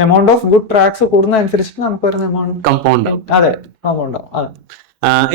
എമൗണ്ട് ഓഫ് ഗുഡ് ട്രാക്സ് കൂടുന്നതനുസരിച്ച് നമുക്ക് വരുന്ന എമൗണ്ട് കമ്പൗണ്ട്. അതെ, കമ്പൗണ്ട് ആവും. അതെ.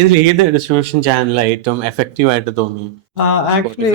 ഇതിൽ ഏത് ഡിസ്ട്രിബ്യൂഷൻ ചാനൽ ഏറ്റവും എഫക്റ്റീവ് ആയിട്ട് തോന്നി? ആക്ച്വലി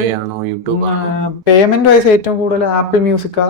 യൂട്യൂബ് പേയ്മെന്റ് വൈസ് ഏറ്റവും കൂടുതൽ ആപ്പിൾ മ്യൂസിക്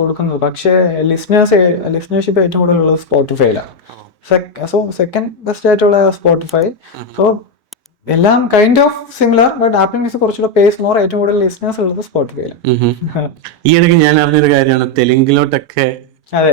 കൊടുക്കുന്നത്. പക്ഷേ ലിസ്ണേഴ്ഷിപ്പ് ഏറ്റവും കൂടുതൽ ഉള്ളത് സ്പോട്ടിഫൈയിലാണ്. സോ സെക്കൻഡ് ബെസ്റ്റ് ആയിട്ടുള്ള സ്പോട്ടിഫൈ. സോ എല്ലാം kind of similar, but apple music കുറച്ചുകൂടെ പേസ് മോർ. ഏറ്റവും കൂടുതൽ ലിസ്ണേഴ്സ് ഉള്ളത് സ്പോട്ടിഫൈയിലാണ്. ഈ ഇടയ്ക്ക് ഞാൻ അറിഞ്ഞൊരു കാര്യമാണ്, തെലുങ്കിലോട്ടൊക്കെ അതെ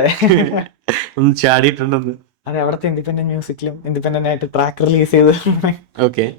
ഒന്ന് ചാടിയിട്ടുണ്ടെന്ന്. അതെ, അവിടുത്തെ ഇൻഡിപെൻഡന്റ് മ്യൂസിക്കിലും ഇൻഡിപെൻഡന്റ് ആയിട്ട് ട്രാക്ക് റിലീസ് ചെയ്ത്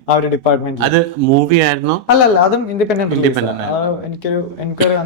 ആ ഒരു ഡിപ്പാർട്ട്മെന്റ്. അത് മൂവി ആയിരുന്നോ? അല്ല, അതും ഇൻഡിപെൻഡന്റ്. എനിക്കൊരു എൻക്വയറി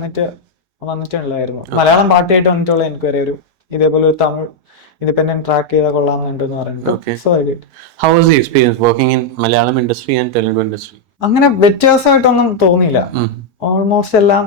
വന്നിട്ടുണ്ടായിരുന്നു, മലയാളം പാട്ടായിട്ട് വന്നിട്ടുള്ള എൻക്വയറി. ഒരു ഇതേപോലെ ഒരു തമിഴ് ഇൻഡിപെൻഡന്റ് ട്രാക്ക് ചെയ്താൽ കൊള്ളാമെന്നുണ്ടെന്ന് പറഞ്ഞിട്ട്. How was the experience working in Malayalam industry and Telugu industry? അങ്ങനെ വ്യത്യാസമായിട്ടൊന്നും തോന്നിയില്ല. ഓൾമോസ്റ്റ് എല്ലാം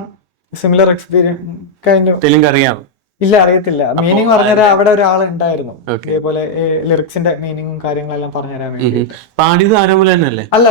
സിമിലർ എക്സ്പീരിയൻസ്. തെലുങ്ക് അറിയാം? ഇല്ല, അറിയത്തില്ല. മീനിങ് പറഞ്ഞുതരാൻ അവിടെ ഒരാൾ ഉണ്ടായിരുന്നു, ഇതേപോലെ ലിറിക്സിന്റെ മീനിങ്ങും കാര്യങ്ങളെല്ലാം പറഞ്ഞുതരാൻ വേണ്ടി. പാടിയത് ആരോമൽ തന്നെയല്ലേ? അല്ല,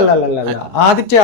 ആദിത്യ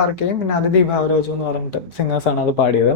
ആർക്കെയും പിന്നെ അതിഥി ഭാവരാജു എന്ന് പറഞ്ഞിട്ട് സിംഗേഴ്സ് ആണ് അത് പാടിയത്.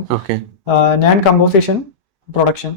ഞാൻ കമ്പോസിഷൻ, പ്രൊഡക്ഷൻ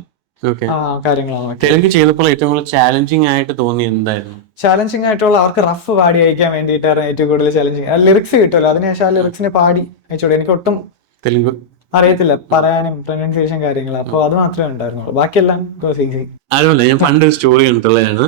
കാര്യങ്ങളാണ്. തെലുങ്ക് ചെയ്തപ്പോൾ ഏറ്റവും കൂടുതൽ ചാലഞ്ചിങ് ആയിട്ട് തോന്നി എന്തായിരുന്നു? ചാലഞ്ചിങ് ആയിട്ടുള്ള അവർക്ക് റഫ് പാടി അയക്കാൻ വേണ്ടിയിട്ടായിരുന്നു ഏറ്റവും കൂടുതൽ ചാലഞ്ചിങ്. ലിറിക്സ് കിട്ടുമല്ലോ, അതിനുശേഷം ആ ലിറിക്സിനെ പാടി അയച്ചോളൂ. എനിക്ക് ഒട്ടും തെലുങ്ക് അറിയത്തില്ല, പറയാനും പ്രൊനൗൺസിയേഷൻ കാര്യങ്ങൾ. അപ്പോൾ അത് മാത്രമേ ഉണ്ടായിരുന്നുള്ളൂ, ബാക്കിയെല്ലാം ഈസി. ആരോമൽ, ഞാൻ പണ്ടൊരു സ്റ്റോറി കണ്ടിട്ടുള്ളതാണ്.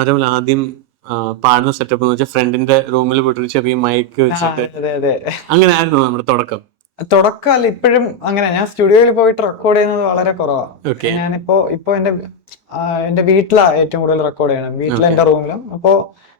ആരോമൽ ആദ്യം പാടുന്ന സെറ്റപ്പ് എന്ന് വെച്ചാൽ ഫ്രണ്ടിന്റെ റൂമിൽ പോയിട്ടൊരു ചെറിയ മൈക്ക് വെച്ചിട്ട്, അങ്ങനെ ആയിരുന്നു നമ്മുടെ തുടക്കം. തുടക്കമല്ല, ഇപ്പോഴും അങ്ങനെ. ഞാൻ സ്റ്റുഡിയോയിൽ പോയിട്ട് റെക്കോർഡ് ചെയ്യുന്നത് വളരെ കുറവാണ്. ഓക്കെ. ഇപ്പൊ എന്റെ വീട്ടിലാണ് ഏറ്റവും കൂടുതൽ റെക്കോർഡ് ചെയ്യണം, വീട്ടിലെ എന്റെ റൂമിലും. അപ്പോ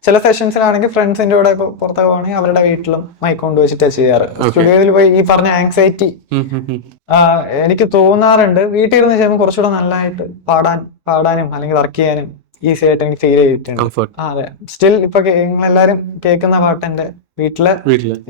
ചില സെഷൻസിലാണെങ്കിൽ ഫ്രണ്ട്സിന്റെ കൂടെ ഇപ്പൊ പുറത്തൊക്കെ പോകണമെങ്കിൽ അവരുടെ വീട്ടിലും മൈക്ക് കൊണ്ട് വെച്ചിട്ടാണ് ചെയ്യാറ്. സ്റ്റുഡിയോയിൽ പോയി ഈ പറഞ്ഞ ആങ്സൈറ്റി എനിക്ക് തോന്നാറുണ്ട്. വീട്ടിൽ ഇരുന്ന് ചെയ്യുമ്പോൾ കുറച്ചുകൂടെ നല്ലതായിട്ട് പാടാനും അല്ലെങ്കിൽ വർക്ക് ചെയ്യാനും ഈസി ആയിട്ട് എനിക്ക് ഫീൽ ചെയ്തിട്ടുണ്ട്. അതെ, സ്റ്റിൽ ഇപ്പൊ നിങ്ങളെല്ലാരും കേൾക്കുന്ന പാട്ട് എന്റെ വീട്ടില്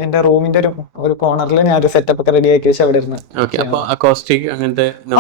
എന്റെ റൂമിന്റെ ഒരു കോർണറിൽ ഞാൻ ഒരു സെറ്റപ്പ് ഒക്കെ റെഡി ആക്കി വെച്ച് അവിടെ ഇരുന്ന്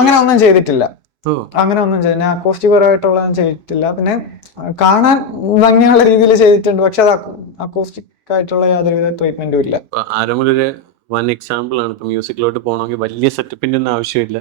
അങ്ങനെ ഒന്നും ചെയ്തിട്ടില്ല. അങ്ങനെ ഒന്നും ഞാൻ അക്കോസ്റ്റിക് പരമായിട്ടുള്ള ചെയ്തിട്ടില്ല. പിന്നെ കാണാൻ ഭംഗിയുള്ള രീതിയിൽ ചെയ്തിട്ടുണ്ട്, പക്ഷെ അത് അക്കോസ്റ്റിക് ആയിട്ടുള്ള യാതൊരുവിധ ട്രീറ്റ്മെന്റും ഇല്ല. ആരെങ്കിലും വൺ എക്സാമ്പിൾ ആണ്. ഇപ്പൊ മ്യൂസിക്കിലോട്ട് പോകണമെങ്കിൽ വലിയ സെറ്റപ്പിന്റെ ഒന്നും ആവശ്യമില്ല,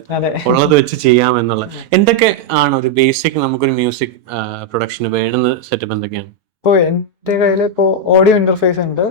ഉള്ളത് വെച്ച് ചെയ്യാമെന്നുള്ള. എന്തൊക്കെ ആണ് ഒരു ബേസിക് നമുക്കൊരു മ്യൂസിക് പ്രൊഡക്ഷന് വേണ്ടുന്ന സെറ്റപ്പ് എന്തൊക്കെയാണ്? ഇപ്പൊ എന്റെ കയ്യിൽ ഇപ്പോ ഓഡിയോ ഇന്റർഫേസ് ഉണ്ട്,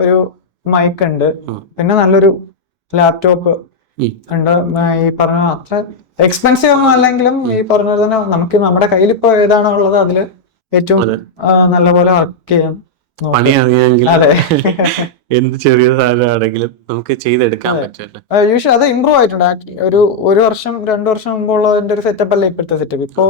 ഒരു മൈക്ക് ഉണ്ട്, പിന്നെ നല്ലൊരു ലാപ്ടോപ്പ് ഉണ്ട്. ഈ പറഞ്ഞ അത്ര എക്സ്പെൻസീവ് ഒന്നും അല്ലെങ്കിലും ഈ പറഞ്ഞ തന്നെ നമുക്ക് നമ്മുടെ കയ്യിൽ ഇപ്പൊ ഏതാണോ ഉള്ളത് അതില് ഏറ്റവും നല്ലപോലെ വർക്ക് ചെയ്യാം. പണി അറിയാമെങ്കിൽ എന്ത് ചെറിയ സാധനമാണെങ്കിലും നമുക്ക് ചെയ്തെടുക്കാൻ പറ്റില്ല. യൂഷ്വലി അത് ഇമ്പ്രൂവ് ആയിട്ടുണ്ട്. ഒരു വർഷം 2 വർഷം മുമ്പുള്ള എന്റെ ഒരു സെറ്റപ്പ് അല്ല ഇപ്പോഴത്തെ സെറ്റപ്പ്. ഇപ്പൊ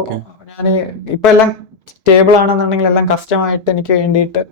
ഇപ്പൊ എല്ലാം സ്റ്റേബിൾ ആണെന്നുണ്ടെങ്കിൽ എല്ലാം കസ്റ്റമായിട്ട് എനിക്ക് വേണ്ടിയിട്ട്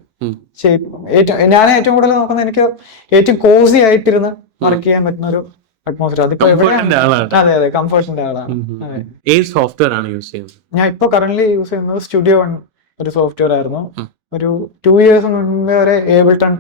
ഞാൻ ഏറ്റവും കൂടുതൽ നോക്കുന്നത് എനിക്ക് ഏറ്റവും കോസി ആയിട്ടിരുന്ന് വർക്ക് ചെയ്യാൻ പറ്റുന്ന ഒരു അറ്റ്മോസ്ഫിയർ. അതിപ്പോ അതെ, കംഫർട്ടിന്റെ ആളാണ്. ഏത് സോഫ്റ്റ്വെയർ ആണ് യൂസ് ചെയ്യുന്നത്? ഞാൻ ഇപ്പൊ കറന്റ് യൂസ് ചെയ്യുന്നത് സ്റ്റുഡിയോ വൺ ഒരു സോഫ്റ്റ്വെയർ ആയിരുന്നു. ഒരു 2 years മുമ്പേ വരെ ഏബിൾട്ടൺ,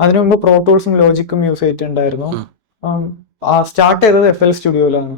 അതിനു മുമ്പ് പ്രോ ടൂൾസും ലോജിക്കും യൂസ് ചെയ്തിട്ടുണ്ടായിരുന്നു. സ്റ്റാർട്ട് ചെയ്തത് FL സ്റ്റുഡിയോയിലാണ്.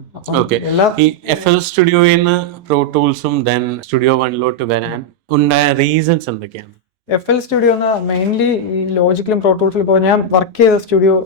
ഈ FL സ്റ്റുഡിയോയിൽ നിന്ന് പ്രോ ടൂൾസും ദെൻ സ്റ്റുഡിയോ വണ്ണിലോട്ട് വരാൻ ഉണ്ടായ റീസൺസ് എന്തൊക്കെയാണ്? FL സ്റ്റുഡിയോ മെയിൻലി ഈ ലോജിക്കിലും പ്രോ ടൂൾസിലും ഇപ്പോൾ ഞാൻ വർക്ക് ചെയ്ത സ്റ്റുഡിയോ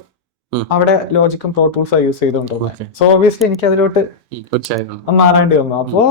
അവിടെ ലോജിക്കും പ്രോ ടൂൾസാണ് യൂസ് ചെയ്തോണ്ടിരുന്നത്. സോ ഒബിയസ്ലി എനിക്ക് അതിലോട്ട് മാറേണ്ടി വന്നു. അപ്പോ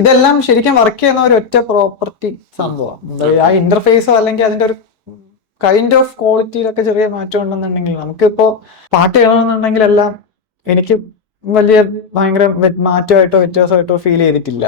ഇതെല്ലാം ശരിക്കും വർക്ക് ചെയ്യുന്ന ഒരു ഒറ്റ പ്രോപ്പർട്ടി സംഭവം. ആ ഇന്റർഫേസോ അല്ലെങ്കിൽ അതിന്റെ ഒരു കൈൻഡ് ഓഫ് ക്വാളിറ്റിയിലൊക്കെ ചെറിയ മാറ്റം ഉണ്ടെന്നുണ്ടെങ്കിൽ നമുക്കിപ്പോ പാട്ട് ചെയ്യണമെന്നുണ്ടെങ്കിൽ എല്ലാം എനിക്ക് വലിയ ഭയങ്കര മാറ്റമായിട്ടോ വ്യത്യാസമായിട്ടോ ഫീൽ ചെയ്തിട്ടില്ല.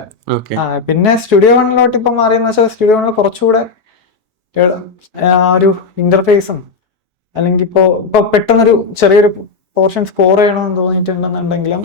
പിന്നെ സ്റ്റുഡിയോ വണ്ണിലോട്ട് ഇപ്പൊ മാറിയെന്ന് വെച്ചാൽ സ്റ്റുഡിയോ വണ്ണിൽ കുറച്ചുകൂടെ ഒരു ഇന്റർഫേസും അല്ലെങ്കിൽ ഇപ്പൊ പെട്ടെന്നൊരു ചെറിയൊരു പോർഷൻ സ്കോർ ചെയ്യണമെന്ന് തോന്നിയിട്ടുണ്ടെന്നുണ്ടെങ്കിലും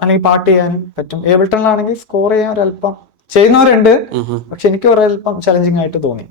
അല്ലെങ്കിൽ പാട്ട് ചെയ്യാനും പറ്റും. ഏബിൾട്ടണിലാണെങ്കിൽ സ്കോർ ചെയ്യാൻ ഒരല്പം ചെയ്യുന്നവരുണ്ട്, പക്ഷെ എനിക്ക് ഒരല്പം ചലഞ്ചിങ് ആയിട്ട് തോന്നി.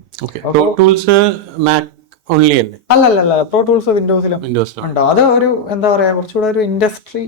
അല്ലല്ല, പ്രോ ടൂൾസ് വിൻഡോസിലും ഉണ്ടോ. അത് ഒരു എന്താ പറയാ കുറച്ചുകൂടെ ഒരു ഇൻഡസ്ട്രി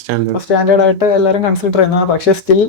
സ്റ്റാൻഡേർഡ് ആയിട്ട് എല്ലാവരും കൺസിഡർ ചെയ്യുന്നതാണ്. പക്ഷെ സ്റ്റിൽ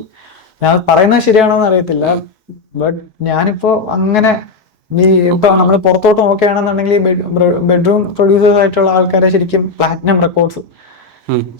ഞാൻ പറയുന്നത് ശരിയാണോ എന്ന് അറിയത്തില്ല. ബട്ട് ഞാനിപ്പോ അങ്ങനെ ഇപ്പൊ നമ്മൾ പുറത്തോട്ട് നോക്കുകയാണെന്നുണ്ടെങ്കിൽ ബെഡ്റൂം പ്രൊഡ്യൂസേഴ്സ് ആയിട്ടുള്ള ആൾക്കാരെ ശരിക്കും പ്ലാറ്റിനം റെക്കോർഡ്സ്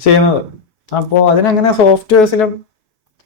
ചെയ്യുന്നത്. അപ്പോ അതിനങ്ങനെ സോഫ്റ്റ്വെയർസിലും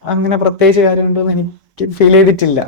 അങ്ങനെ പ്രത്യേകിച്ച് കാര്യമുണ്ടെന്ന് എനിക്ക് ഫീൽ ചെയ്തിട്ടില്ല.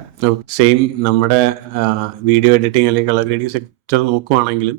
സെയിം നമ്മുടെ വീഡിയോ എഡിറ്റിംഗ് അല്ലെങ്കിൽ കളർ ഗ്രേഡിംഗ് സെക്ടർ നോക്കുവാണെങ്കിലും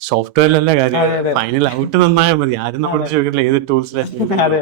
സോഫ്റ്റ്വെയറിലല്ല കാര്യം, ഫൈനൽ ഔട്ട് നന്നായാൽ മതി. ആരും നമ്മൾ ചോദിക്കില്ല ഏത് ടൂൾസിലാണ്.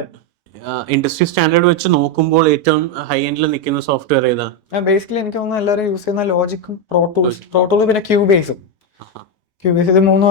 ഇൻഡസ്ട്രി സ്റ്റാൻഡേർഡ് വെച്ച് നോക്കുമ്പോൾ ഏറ്റവും ഹൈ എൻഡിൽ നിൽക്കുന്ന സോഫ്റ്റ്വെയർ ഏതാ? ബേസിക്കലി എനിക്ക് തോന്നുന്നു എല്ലാവരും യൂസ് ചെയ്യുന്ന ലോജിക്കും പ്രോ ടൂൾസ് പിന്നെ ക്യൂബേസും ഇത് മൂന്നും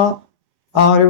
ആ ഒരു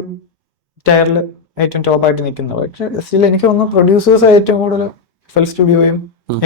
ടയറിൽ ഏറ്റവും ടോപ്പായിട്ട് നിൽക്കുന്നത്. പക്ഷെ സ്റ്റിൽ എനിക്ക് തോന്നുന്നു പ്രൊഡ്യൂസേഴ്സ് ഏറ്റവും കൂടുതൽ FL സ്റ്റുഡിയോയും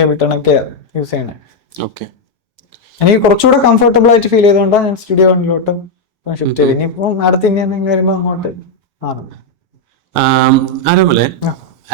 ഏബിൾട്ടണൊക്കെ യൂസ് ചെയ്യണേ. എനിക്ക് കുറച്ചുകൂടെ കംഫർട്ടബിൾ ആയിട്ട് ഫീൽ ചെയ്തുകൊണ്ടാണ് ഞാൻ സ്റ്റുഡിയോ വണ്ണിലോട്ട് ഷിഫ്റ്റ് ചെയ്തത്. ഇനിയിപ്പോ അടുത്ത് ഇനി എന്തെങ്കിലും വരുമ്പോൾ അങ്ങോട്ട് അതേപോലെ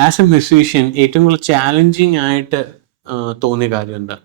ആസ് എ മ്യൂസീഷ്യൻ ഏറ്റവും കൂടുതൽ ചാലഞ്ചിങ് ആയിട്ട് തോന്നിയ കാര്യം എന്താ?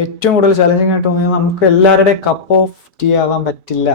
ഏറ്റവും കൂടുതൽ ചാലഞ്ചിങ് ആയിട്ട് തോന്നിയത് നമുക്ക് എല്ലാവരുടെയും കപ്പ് ഓഫ് ടീ ആവാൻ പറ്റില്ല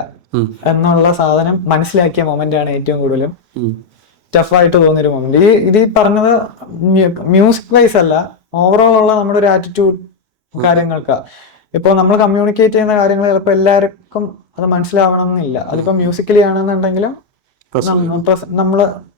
എന്നുള്ള സാധനം മനസ്സിലാക്കിയ മൊമെന്റ് ആണ് ഏറ്റവും കൂടുതലും ടഫായിട്ട് തോന്നിയൊരു മൊമെന്റ്. ഇത് ഈ പറഞ്ഞത് മ്യൂസിക് വൈസ് അല്ല, ഓവറോൾ ഉള്ള നമ്മുടെ ഒരു ആറ്റിറ്റ്യൂഡ് കാര്യങ്ങൾക്ക്. ഇപ്പൊ നമ്മൾ കമ്മ്യൂണിക്കേറ്റ് ചെയ്യുന്ന കാര്യങ്ങൾ ചിലപ്പോൾ എല്ലാവർക്കും അത് മനസ്സിലാവണം എന്നില്ല. അതിപ്പോ മ്യൂസിക്കലി ആണെന്നുണ്ടെങ്കിലും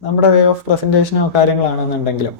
നമ്മുടെ വേ ഓഫ് പ്രസന്റേഷനോ കാര്യങ്ങളാണെന്നുണ്ടെങ്കിലും.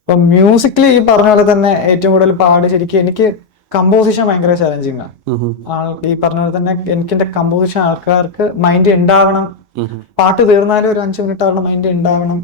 അപ്പൊ മ്യൂസിക്കലി ഈ പറഞ്ഞ പോലെ തന്നെ ഏറ്റവും കൂടുതൽ പാട് ശരിക്കും എനിക്ക് കമ്പോസിഷൻ ഭയങ്കര ചലഞ്ചിങ് ആണ്. ഈ പറഞ്ഞ പോലെ തന്നെ എനിക്ക് എന്റെ കമ്പോസിഷൻ ആൾക്കാർക്ക് മൈൻഡ് ഉണ്ടാവണം, പാട്ട് തീർന്നാലും ഒരു 5 മിനിറ്റ് അവരുടെ മൈൻഡ് ഉണ്ടാവണം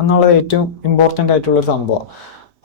എന്നുള്ളത് ഏറ്റവും ഇമ്പോർട്ടന്റ് ആയിട്ടുള്ള ഒരു സംഭവം.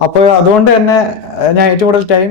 അപ്പോൾ അതുകൊണ്ട് തന്നെ ഞാൻ ഏറ്റവും കൂടുതൽ ടൈം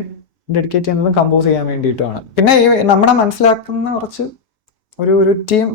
ഡെഡിക്കേറ്റ് ചെയ്യുന്നത് കമ്പോസ് ചെയ്യാൻ വേണ്ടിയിട്ടാണ്. പിന്നെ ഈ നമ്മളെ മനസ്സിലാക്കുന്ന കുറച്ച് ഒരു ടീം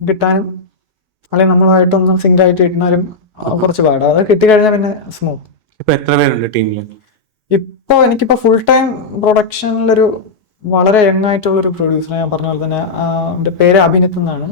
കിട്ടാനും അല്ലെങ്കിൽ നമ്മളുമായിട്ടൊന്നും സിങ്ക് ആയിട്ട് കിട്ടുന്നാലും കുറച്ച് പാടാ. അത് കിട്ടിക്കഴിഞ്ഞാൽ പിന്നെ സ്മൂത്ത്. ഇപ്പൊ എത്ര പേരുണ്ട് ടീമിൽ? ഇപ്പൊ എനിക്കിപ്പോ ഫുൾ ടൈം പ്രൊഡക്ഷനിലൊരു വളരെ യങ് ആയിട്ടുള്ള ഒരു പ്രൊഡ്യൂസർ. ഞാൻ പറഞ്ഞ പോലെ തന്നെ എന്റെ പേര് അഭിനത്ത് എന്നാണ്.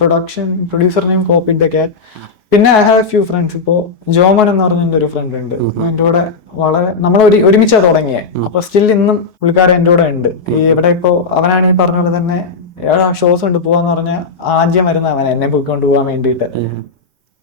Producer name copy the cat. പിന്നെ ഐ ഹാവ് ഫ്യൂ ഫ്രണ്ട്സ്. ഇപ്പോ ജോമൻ എന്ന് പറഞ്ഞ എന്റെ ഒരു ഫ്രണ്ട് ഉണ്ട്. എന്റെ കൂടെ വളരെ നമ്മൾ ഒരുമിച്ചാ തുടങ്ങിയേ. അപ്പൊ സ്റ്റിൽ ഇന്നും പുള്ളിക്കാരൻ എന്റെ കൂടെ ഉണ്ട്. ഈ ഇവിടെ ഇപ്പോ അവനാണ് ഈ പറഞ്ഞ പോലെ തന്നെ ഷോസ് ഉണ്ട് പോവാന്ന് പറഞ്ഞാൽ ആദ്യം വരുന്ന അവൻ എന്നെ പോയിക്കൊണ്ട് പോകാൻ വേണ്ടിയിട്ട്.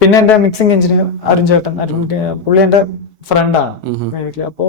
പിന്നെ എന്റെ മിക്സിംഗ് എഞ്ചിനീയർ അരുൺ ചേട്ടൻ, പുള്ളി എന്റെ ഫ്രണ്ടാണ്. അപ്പോ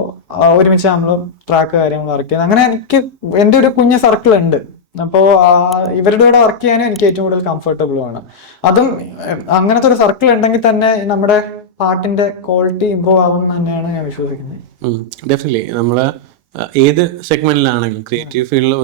ഒരുമിച്ച് നമ്മള് ട്രാക്ക് കാര്യങ്ങൾ വർക്ക് ചെയ്യുന്നത്. അങ്ങനെ എനിക്ക് എന്റെ ഒരു കുഞ്ഞ് സർക്കിൾ ഉണ്ട്. അപ്പോ ഇവരുടെ കൂടെ വർക്ക് ചെയ്യാനും എനിക്ക് ഏറ്റവും കൂടുതൽ കംഫർട്ടബിൾ ആണ്. അതും അങ്ങനത്തെ ഒരു സർക്കിൾ ഉണ്ടെങ്കിൽ തന്നെ നമ്മുടെ പാട്ടിന്റെ ക്വാളിറ്റി ഇമ്പ്രൂവ് ആവും തന്നെയാണ് ഞാൻ വിശ്വസിക്കുന്നത്. ഡെഫിനറ്റ്ലി നമ്മള് ഏത് സെഗ്മെന്റിലാണെങ്കിലും ക്രിയേറ്റീവ് ഫീൽഡിൽ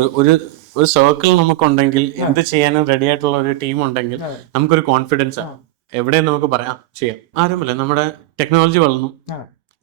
ഒരു സർക്കിൾ നമുക്കുണ്ടെങ്കിൽ എന്ത് ചെയ്യാനും റെഡി ആയിട്ടുള്ള ഒരു ടീം ഉണ്ടെങ്കിൽ നമുക്കൊരു കോൺഫിഡൻസ് ആണ്. എവിടെയും നമുക്ക് പറയാം ചെയ്യാം. ആരുമില്ല, നമ്മുടെ ടെക്നോളജി വളർന്നു,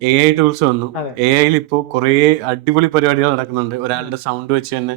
AI ടൂൾസ് വന്നു. AI ഇപ്പോൾ കുറേ അടിപൊളി പരിപാടികൾ നടക്കുന്നുണ്ട്. ഒരാളുടെ സൗണ്ട് വെച്ച് തന്നെ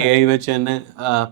AI വെച്ച് തന്നെ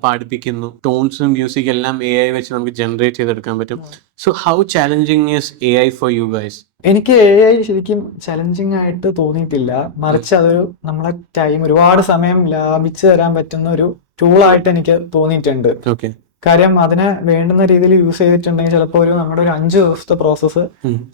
പാടിപ്പിക്കുന്നു. ടോൺസും മ്യൂസിക് എല്ലാം AI വെച്ച് നമുക്ക് ജനറേറ്റ് ചെയ്തെടുക്കാൻ പറ്റും. So how challenging is AI for you guys? എനിക്ക് AI ശരിക്കും ചലഞ്ചിങ് ആയിട്ട് തോന്നിയിട്ടില്ല. മറിച്ച് അതൊരു നമ്മളെ ടൈം ഒരുപാട് സമയം ലാഭിച്ചു തരാൻ പറ്റുന്ന ഒരു ടൂളായിട്ട് എനിക്ക് തോന്നിയിട്ടുണ്ട്. ഓക്കെ. കാര്യം അതിനെ വേണ്ടുന്ന രീതിയിൽ യൂസ് ചെയ്തിട്ടുണ്ടെങ്കിൽ ചിലപ്പോൾ നമ്മുടെ ഒരു 5 ദിവസത്തെ പ്രോസസ്സ്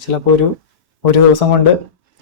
ചിലപ്പോൾ ഒരു ദിവസം കൊണ്ട്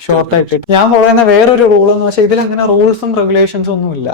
ഷോർട്ട് ആയിട്ട്. ഞാൻ ഫോളോ ചെയ്യുന്ന വേറൊരു റൂൾ എന്ന് വെച്ചാൽ ഇതിലങ്ങനെ റൂൾസും റെഗുലേഷൻസും ഒന്നും ഇല്ല.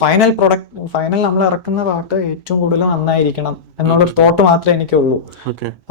ഫൈനൽ നമ്മൾ ഇറക്കുന്ന പാട്ട് ഏറ്റവും കൂടുതൽ നന്നായിരിക്കണം എന്നുള്ളൊരു തോട്ട് മാത്രമേ എനിക്കുള്ളൂ.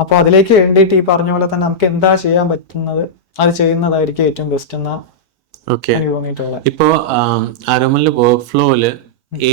അപ്പൊ അതിലേക്ക് വേണ്ടിയിട്ട് ഈ പറഞ്ഞ പോലെ തന്നെ നമുക്ക് എന്താ ചെയ്യാൻ പറ്റുന്നത് അത് ചെയ്യുന്നതായിരിക്കും ഏറ്റവും ബെസ്റ്റ് എന്നാ എനിക്ക് തോന്നിയിട്ടുള്ളത്. ഇപ്പോ ആരോമലിന്റെ വർക്ക് ഫ്ലോയില്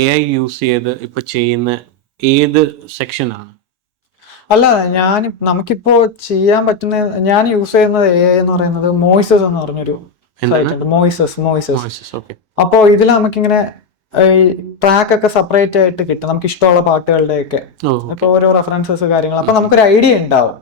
AI യൂസ് ചെയ്ത് ഇപ്പൊ ചെയ്യുന്ന ഏത് സെക്ഷനാണ്? അല്ല, നമുക്കിപ്പോ ചെയ്യാൻ പറ്റുന്ന ഞാൻ യൂസ് ചെയ്യുന്നത് AI എന്ന് പറയുന്നത് മോയിസസ് എന്ന് പറഞ്ഞൊരു സൈറ്റ് ഉണ്ട്. മോയിസസ്. അപ്പോ ഇതിൽ നമുക്കിങ്ങനെ ഈ ട്രാക്ക് ഒക്കെ സെപ്പറേറ്റ് ആയിട്ട് കിട്ടും. നമുക്ക് ഇഷ്ടമുള്ള പാട്ടുകളുടെ ഒക്കെ ഇപ്പൊ ഓരോ റെഫറൻസസ് കാര്യങ്ങൾ. അപ്പൊ നമുക്കൊരു ഐഡിയ ഉണ്ടാവും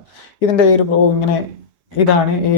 ഇതിന്റെ ഒരു ഇങ്ങനെ ഇതാണ് ഈ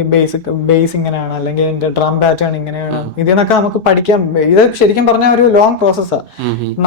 ബേസ് ഇങ്ങനെയാണ്, അല്ലെങ്കിൽ ഇതിന്റെ ഡ്രം പാറ്റേൺ ഇങ്ങനെയാണ്. ഇതിനൊക്കെ നമുക്ക് പഠിക്കാൻ. ഇത് ശരിക്കും പറഞ്ഞാൽ ഒരു ലോങ് പ്രോസസ്സാണ്.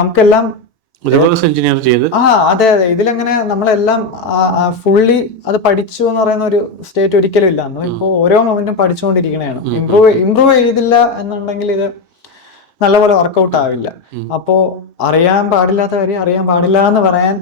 നമുക്കെല്ലാം അതെ. ഇതിലെങ്ങനെ നമ്മളെല്ലാം ഫുള്ളി അത് പഠിച്ചു എന്ന് പറയുന്ന ഒരു സ്റ്റേറ്റ് ഒരിക്കലും ഇല്ല. ഇപ്പോ ഓരോ മൊമെന്റും പഠിച്ചുകൊണ്ടിരിക്കണതാണ്. ഇമ്പ്രൂവ് ചെയ്തില്ല എന്നുണ്ടെങ്കിൽ ഇത് നല്ലപോലെ വർക്കൗട്ട് ആവില്ല. അപ്പോ അറിയാൻ പാടില്ലാത്ത കാര്യം അറിയാൻ പാടില്ല എന്ന് പറയാൻ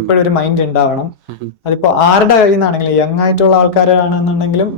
എപ്പോഴും ഒരു മൈൻഡ് ഉണ്ടാവണം. അതിപ്പോ ആരുടെ കയ്യിൽ നിന്നാണെങ്കിലും, യങ് ആയിട്ടുള്ള ആൾക്കാരാണെന്നുണ്ടെങ്കിലും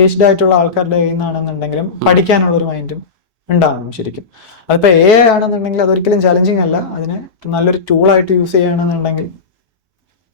ഏജ്ഡ് ആയിട്ടുള്ള ആൾക്കാരുടെ കയ്യിൽ നിന്നാണെന്നുണ്ടെങ്കിലും പഠിക്കാനുള്ള ഒരു മൈൻഡും ഉണ്ടാവണം ശരിക്കും. അതിപ്പോ AI ആണെന്നുണ്ടെങ്കിൽ അതൊരിക്കലും ചാലഞ്ചിങ് അല്ല. അതിനെ നല്ലൊരു ടൂളായിട്ട് യൂസ് ചെയ്യുകയാണെന്നുണ്ടെങ്കിൽ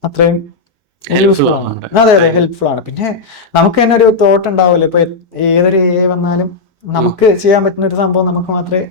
അത്രയും യൂസ്ഫുൾ ആണ്. അതെ, ഹെൽപ്ഫുൾ ആണ്. പിന്നെ നമുക്ക് തന്നെ ഒരു തോട്ട് ഉണ്ടാവുമല്ലോ. ഇപ്പൊ ഏതൊരു AI വന്നാലും നമുക്ക് ചെയ്യാൻ പറ്റുന്ന ഒരു സംഭവം നമുക്ക് മാത്രമേ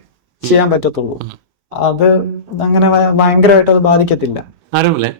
ചെയ്യാൻ പറ്റത്തുള്ളൂ. അത് അങ്ങനെ ഭയങ്കരമായിട്ട് അത് ബാധിക്കത്തില്ല. ആരോമലെ,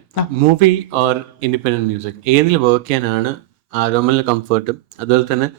മൂവി ഓർ ഇൻഡിപെൻഡന്റ് മ്യൂസിക് ഏതിൽ വർക്ക് ചെയ്യാനാണ് ആരോമലിന് കംഫർട്ടും അതുപോലെ തന്നെ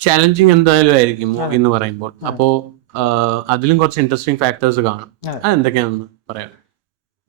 ചാലഞ്ചിങ് എന്തായാലും ആയിരിക്കും മൂവി എന്ന് പറയുമ്പോൾ? അപ്പോ അതിലും കുറച്ച് ഇൻട്രസ്റ്റിംഗ് ഫാക്ടേഴ്സ് കാണും. അതെന്തൊക്കെയാണെന്ന് പറയാം.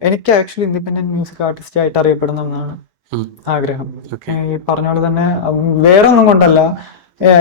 എനിക്ക് ആക്ച്വലി ഇൻഡിപെൻഡന്റ് മ്യൂസിക് ആർട്ടിസ്റ്റ് ആയിട്ട് അറിയപ്പെടുന്നതാണ് ആഗ്രഹം. ഈ പറഞ്ഞ പോലെ തന്നെ വേറെ ഒന്നും കൊണ്ടല്ല,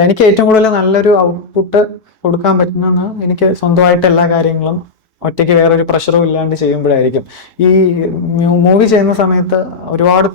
എനിക്ക് ഏറ്റവും കൂടുതൽ നല്ലൊരു ഔട്ട്പുട്ട് കൊടുക്കാൻ പറ്റുന്ന എനിക്ക് സ്വന്തമായിട്ട് എല്ലാ കാര്യങ്ങളും ഒറ്റയ്ക്ക് വേറൊരു പ്രഷറും ഇല്ലാണ്ട് ചെയ്യുമ്പോഴായിരിക്കും. ഈ മൂവി ചെയ്യുന്ന സമയത്ത് ഒരുപാട്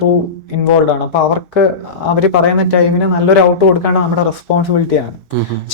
ഇൻവോൾവ് ആണ്. അപ്പൊ അവർ പറയുന്ന ടൈമിന് നല്ലൊരു ഔട്ട് കൊടുക്കേണ്ട നമ്മുടെ റെസ്പോൺസിബിലിറ്റിയാണ്.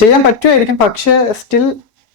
ചെയ്യാൻ പറ്റുമായിരിക്കും, പക്ഷെ സ്റ്റിൽ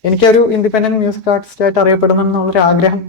എനിക്കൊരു ഇൻഡിപെൻഡന്റ് മ്യൂസിക് ആർട്ടിസ്റ്റ് ആയിട്ട് അറിയപ്പെടണം എന്നുള്ളൊരു ആഗ്രഹം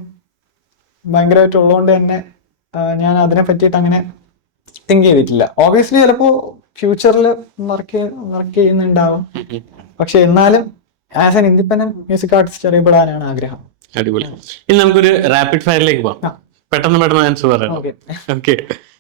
ഭയങ്കരമായിട്ട് ഉള്ളതുകൊണ്ട് തന്നെ ഞാൻ അതിനെ പറ്റിയിട്ട് അങ്ങനെ തിങ്ക് ചെയ്തിട്ടില്ല. ഓബിയസ്ലി ചിലപ്പോ ഫ്യൂച്ചറിൽ വർക്ക് ചെയ്യുന്നുണ്ടാവും, പക്ഷെ എന്നാലും as an independent music artist അറിയപ്പെടാനാണ് ആഗ്രഹം. അടിപൊളി. ഇനി നമുക്കൊരു റാപ്പിഡ് ഫയറിലേക്ക് പോകാം. പെട്ടെന്ന് ആൻസർ പറയാം. Okay.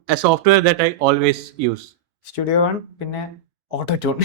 A software that I always use. Studio One, പിന്നെ Auto-Tune.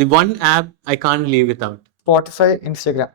The one app I can't live without. Spotify, Instagram.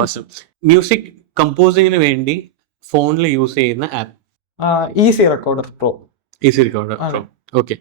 Awesome. Music കമ്പോസിങ്ങിന് വേണ്ടി ഫോണിൽ യൂസ് ചെയ്യുന്ന app? Easy Recorder Pro. Okay.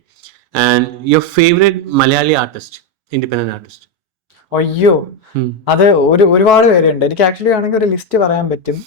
And your favorite Malayali artist, independent artist? അയ്യോ, അത് ഒരുപാട് പേരുണ്ട്. എനിക്ക് ആക്ച്വലി ആണെങ്കിൽ ഒരു ലിസ്റ്റ് പറയാൻ പറ്റും.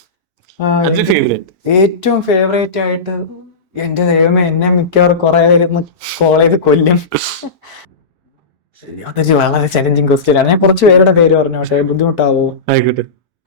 ഏറ്റവും ഫേവറേറ്റ് ആയിട്ട് എന്റെ ദൈവമേ, എന്നെ മിക്കവാറും കുറെ പേര് കോളേജ് കൊല്ലും. അതൊരു വളരെ ചലഞ്ചിങ് ക്വസ്റ്റ്യൻ ആണ്. ഞാൻ കുറച്ച് പേരുടെ പേര് പറഞ്ഞു, പക്ഷെ ബുദ്ധിമുട്ടാവോ?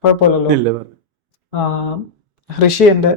കുഴപ്പമില്ലല്ലോ. ഋഷി ഉണ്ട്,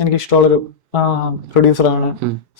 എനിക്ക് ഇഷ്ടമുള്ളൊരു പ്രൊഡ്യൂസറാണ്.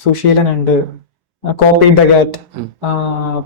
സുശീലൻ ഉണ്ട്, കോപ്പി ദ കാറ്റ്,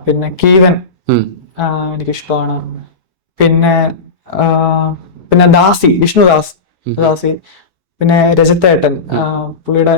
പിന്നെ കീവൻ എനിക്കിഷ്ടമാണ്. പിന്നെ പിന്നെ ദാസി, ദാസി, പിന്നെ രജത്തേട്ടൻ, പുള്ളിയുടെ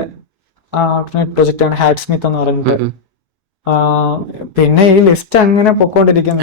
പ്രൊജക്റ്റ് ആണ് ഹാറ്റ് സ്മിത്ത് എന്ന് പറഞ്ഞിട്ട്. പിന്നെ ഈ ലിസ്റ്റ് അങ്ങനെ പൊക്കോണ്ടിരിക്കുന്നു.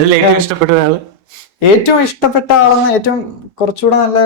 ഏറ്റവും ഇഷ്ടപ്പെട്ട ആളെന്ന്, ഏറ്റവും കുറച്ചുകൂടെ നല്ല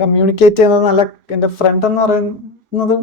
കമ്മ്യൂണിക്കേറ്റ് ചെയ്യുന്നത്, നല്ല എന്റെ ഫ്രണ്ട് എന്ന് പറയുന്നതും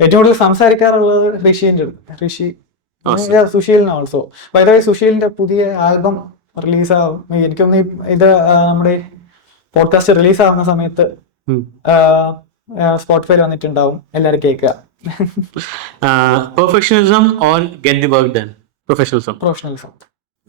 ഏറ്റവും കൂടുതൽ സംസാരിക്കാറുള്ളത് ഋഷി, സുശീലിന് ഓൾസോ. ബൈ ദ വേ, സുശീലിന്റെ പുതിയ ആൽബം റിലീസാവും. എനിക്കൊന്ന് ഇത് നമ്മുടെ പോഡ്കാസ്റ്റ് റിലീസാവുന്ന സമയത്ത് സ്പോട്ടിഫൈയിൽ വന്നിട്ടുണ്ടാവും, എല്ലാവരും കേൾക്കുക. Perfectionism or get the work done? Professionalism.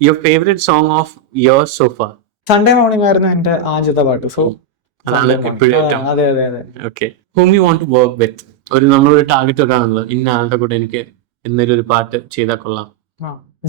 Your favorite song of yours so far? Sunday morning ആയിരുന്നു എന്റെ ആദ്യത്തെ പാട്ട്. സോ അതെ. Okay. Whom you want to work with? നമ്മളൊരു ടാർഗറ്റ് വെക്കാണല്ലോ, ഇന്ന ആളുടെ കൂടെ എനിക്ക് എന്തെങ്കിലും ഒരു പാട്ട് ചെയ്താൽ കൊള്ളാം.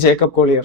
Jacob Collier.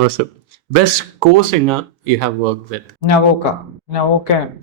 Awesome. Best co-singer you have worked with? നവോക്ക.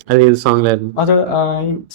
അത് ഏത് സോങ്ങിലായിരുന്നു? അത്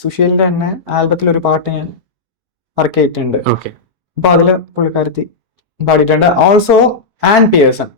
സുശീലിന്റെ തന്നെ ആൽബത്തിൽ ഒരു പാട്ട് ഞാൻ വർക്ക് ചെയ്തിട്ടുണ്ട്. Okay. അപ്പൊ അതില് പുള്ളിക്കാരത്തി പാടിയിട്ടുണ്ട്. ഓൾസോ ആൻ പിയേഴ്സൺ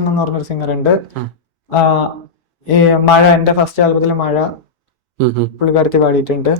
എന്ന് പറഞ്ഞൊരു സിംഗർ ഉണ്ട്. ഈ മഴ, എന്റെ ഫസ്റ്റ് ആൽബത്തിലെ മഴ പുള്ളിക്കാരത്തി പാടിയിട്ടുണ്ട്.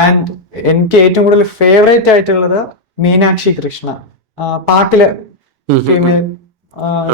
ആൻഡ് എനിക്ക് ഏറ്റവും കൂടുതൽ ഫേവറേറ്റ് ആയിട്ടുള്ളത് മീനാക്ഷി കൃഷ്ണ, പാട്ടില് ഫീമെയിൽ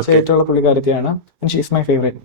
ചെയ്തിട്ടുള്ള പുള്ളിക്കാരത്തിയാണ്. She's my favourite.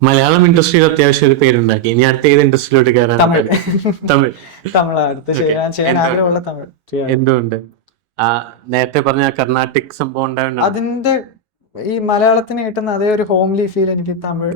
മലയാളം ഇൻഡസ്ട്രിയിൽ അത്യാവശ്യം ഒരു പേരുണ്ടാക്കി. ഇനി അടുത്ത ഏത് ഇൻഡസ്ട്രിയിലോട്ട് കയറാൻ? തമിഴ് അടുത്ത് ചെയ്യാൻ ആഗ്രഹമുള്ള തമിഴ്. എന്തുകൊണ്ട്? നേരത്തെ പറഞ്ഞ കർണാട്ടിക് സംഭവം ഉണ്ടാവുന്നുണ്ട്. അതിന്റെ ഈ മലയാളത്തിന് കിട്ടുന്ന അതേ ഒരു ഹോംലി ഫീൽ എനിക്ക് തമിഴ്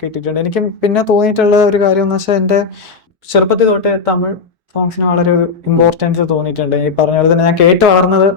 കിട്ടിയിട്ടുണ്ട്. എനിക്ക് പിന്നെ തോന്നിയിട്ടുള്ള ഒരു കാര്യം എന്ന് വെച്ചാൽ, എന്റെ ചെറുപ്പത്തിൽ തൊട്ടേ തമിഴ് സോങ്സിന് വളരെ ഒരു ഇമ്പോർട്ടൻസ് തോന്നിയിട്ടുണ്ട്. ഈ പറഞ്ഞ പോലെ തന്നെ ഞാൻ കേട്ട് വളർന്നത്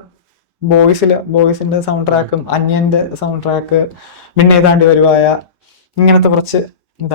ബോയ്സിന്റെ സൗണ്ട് ട്രാക്കും, അന്യന്റെ സൗണ്ട് ട്രാക്ക്, പിന്നെ ഏതാണ്ട് വരുവായ, ഇങ്ങനത്തെ കുറച്ച്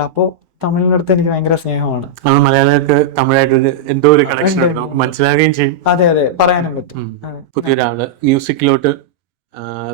അപ്പോ തമിഴിന്റെ അടുത്ത് എനിക്ക് ഭയങ്കര സ്നേഹമാണ്. മലയാളികൾക്ക് തമിഴായിട്ട് എന്തോ ഒരു കണക്ഷൻ മനസ്സിലാവുകയും ചെയ്യും. അതെ, പറയാനും പറ്റും. പുതിയൊരാള് മ്യൂസിക്കിലോട്ട്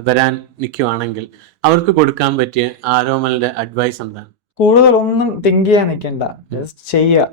വരാൻ നിൽക്കുവാണെങ്കിൽ അവർക്ക് കൊടുക്കാൻ പറ്റിയ ആരോമലിന്റെ അഡ്വൈസ് എന്താണ്? കൂടുതൽ ഒന്നും തിങ്ക് ചെയ്യാൻ നിൽക്കണ്ട, ജസ്റ്റ് ചെയ്യുക,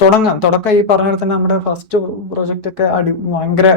തുടക്കം ഈ പറഞ്ഞ പോലെ തന്നെ നമ്മുടെ ഫസ്റ്റ് പ്രൊജക്റ്റ് ഒക്കെ ഭയങ്കര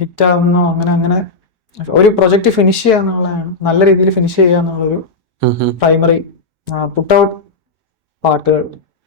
ഹിറ്റ് ആവുന്നു, അങ്ങനെ ഒരു പ്രൊജക്ട് ഫിനിഷ് ചെയ്യുക എന്നുള്ളതാണ്, നല്ല രീതിയിൽ ഫിനിഷ് ചെയ്യുക എന്നുള്ളൊരു പ്രൈമറി പുട്ട് ഔട്ട് പാട്ടുകൾ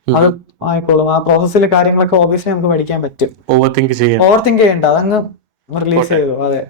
അത് ആയിക്കോളും. ആ പ്രോസസ്സിൽ കാര്യങ്ങളൊക്കെ ഒബ്വിയസ്ലി നമുക്ക് പഠിക്കാൻ പറ്റും. ഓവർ തിങ്ക് ചെയ്യണ്ട, അതങ്ങ് റിലീസ് ചെയ്തു. അതെ,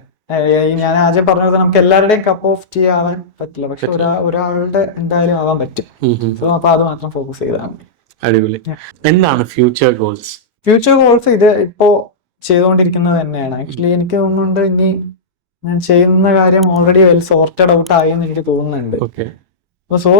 ഞാൻ ആദ്യം പറഞ്ഞത് നമുക്ക് എല്ലാവരുടെയും കപ്പ് ഓഫ് ടീ ആവാൻ പറ്റില്ല, പക്ഷെ ഒരാളുടെ എന്തായാലും ആവാൻ പറ്റും. സോ അപ്പൊ അത് മാത്രം ഫോക്കസ് ചെയ്താൽ മതി. അടിപൊളി. എന്താണ് ഫ്യൂച്ചർ ഗോൾസ്? ഇത് ഇപ്പോ ചെയ്തുകൊണ്ടിരിക്കുന്നത് തന്നെയാണ്. ആക്ച്വലി എനിക്ക് തോന്നുന്നുണ്ട് ഇനി ഞാൻ ചെയ്യുന്ന കാര്യം ഓൾറെഡി വെൽ സോർട്ടഡ് ഔട്ട് ആയി എന്ന് എനിക്ക് തോന്നുന്നുണ്ട്. സോ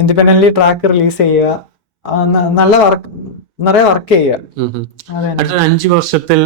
ഇൻഡിപെൻഡന്റ്ലി ട്രാക്ക് റിലീസ് ചെയ്യുക, നല്ല നിറയെ വർക്ക് ചെയ്യുക. 5 വർഷത്തിൽ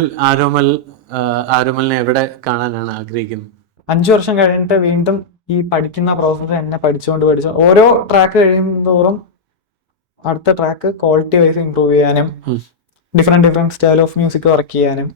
ആരോമലിനെ എവിടെ കാണാനാണ് ആഗ്രഹിക്കുന്നത്? 5 വർഷം കഴിഞ്ഞിട്ട് വീണ്ടും ഈ പഠിക്കുന്ന പ്രോസസ്സ് തന്നെ പഠിച്ചു ഓരോ ട്രാക്ക് കഴിയുമ്പോഴും അടുത്ത ട്രാക്ക് ക്വാളിറ്റി വൈസ് ഇംപ്രൂവ് ചെയ്യാനും, different style of music work ചെയ്യാനും,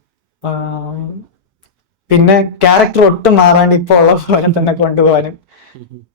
പിന്നെ ക്യാരക്ടർ ഒട്ടും മാറാണ്ട് ഇപ്പോൾ ഉള്ള പോലെ തന്നെ കൊണ്ടുപോകാനും,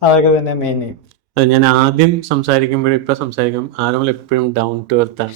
അതൊക്കെ തന്നെ മെയിൻ എയിം. ഞാൻ ആദ്യം സംസാരിക്കുമ്പോഴും ഇപ്പൊ സംസാരിക്കുമ്പോൾ ആരോമൽ എപ്പോഴും ഡൗൺ ടു എർത്ത് ആണ്.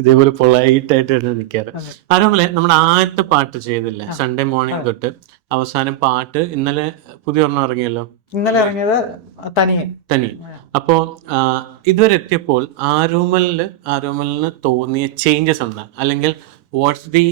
ഇതേപോലെ പൊളൈറ്റ് ആയിട്ടാണ് നിൽക്കാറ്. ആരോമലെ, നമ്മുടെ ആദ്യത്തെ പാട്ട് ചെയ്തില്ല, സൺഡേ മോർണിംഗ് തൊട്ട് അവസാനം പാട്ട് ഇന്നലെ പുതിയ ഒരെണ്ണം ഇറങ്ങിയല്ലോ, ഇന്നലെ ഇറങ്ങിയത് തനി. അപ്പോ ഇതുവരെ എത്തിയപ്പോൾ ആരോമലിന് തോന്നിയ ചേഞ്ചസ് എന്താ, അല്ലെങ്കിൽ watts the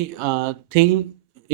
thing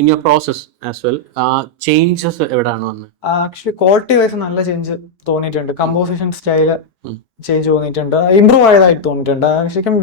in your process as well, changes എവിടെയാണ് വന്നത്? ആക്ച്വലി ക്വാളിറ്റി വൈസ് നല്ല ചേഞ്ച് തോന്നിയിട്ടുണ്ട്. കമ്പോസിഷൻ സ്റ്റൈല് ചേഞ്ച് തോന്നിയിട്ടുണ്ട്, ഇമ്പ്രൂവ് ആയതായിട്ട് തോന്നിയിട്ടുണ്ട്. ശരിക്കും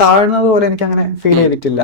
താഴ്ന്നത് പോലെ എനിക്ക് അങ്ങനെ ഫീൽ ചെയ്തിട്ടില്ല.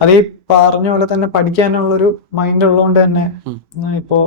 അത് ഈ പറഞ്ഞ പോലെ തന്നെ പഠിക്കാനുള്ളൊരു മൈൻഡ് ഉള്ളതുകൊണ്ട് തന്നെ ഇപ്പോ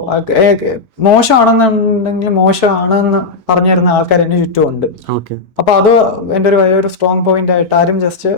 മോശമാണെന്നുണ്ടെങ്കിൽ മോശമാണെന്ന് പറഞ്ഞു തരുന്ന ആൾക്കാർ എന്നെ ചുറ്റുമുണ്ട്. അപ്പൊ അത് എന്റെ ഒരു വലിയൊരു സ്ട്രോങ് പോയിന്റ് ആയിട്ട്, ആരും ജസ്റ്റ്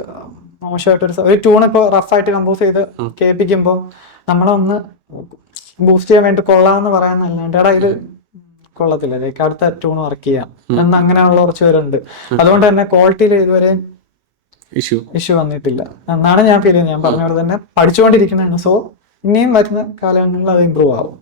മോശമായിട്ട് ഒരു ട്യൂൺ ഇപ്പൊ റഫായിട്ട് കമ്പോസ് ചെയ്ത് കേൾപ്പിക്കുമ്പോൾ നമ്മളൊന്ന് ബൂസ്റ്റ് ചെയ്യാൻ വേണ്ടി കൊള്ളാന്ന് പറയാന്നല്ലാണ്ട് എടാ ഇത് കൊള്ളത്തില്ല, ലൈക്ക് അടുത്ത ട്യൂൺ വർക്ക് ചെയ്യാം എന്ന് അങ്ങനെയുള്ള കുറച്ച് പേരുണ്ട്. അതുകൊണ്ട് തന്നെ ക്വാളിറ്റിയിൽ ഇതുവരെ ഇഷ്യൂ വന്നിട്ടില്ല എന്നാണ് ഞാൻ ഫീൽ ചെയ്യുന്നത്. ഞാൻ പറഞ്ഞ പോലെ തന്നെ പഠിച്ചുകൊണ്ടിരിക്കുന്നതാണ്. സോ ഇനിയും വരുന്ന കാലങ്ങളിൽ അത് ഇമ്പ്രൂവ് ആവും.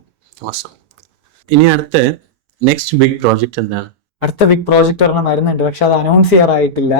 ഇനി അടുത്ത നെക്സ്റ്റ് ബിഗ് പ്രോജക്റ്റ് എന്താണ്? അടുത്ത ബിഗ് പ്രോജക്റ്റ് ഒരെണ്ണം വരുന്നുണ്ട്, പക്ഷെ അത് അനൗൺസ് ചെയ്യാറായിട്ടില്ല.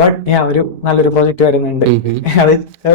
ബട്ട് ഒരു നല്ലൊരു പ്രോജക്റ്റ് വരുന്നുണ്ട്, അത്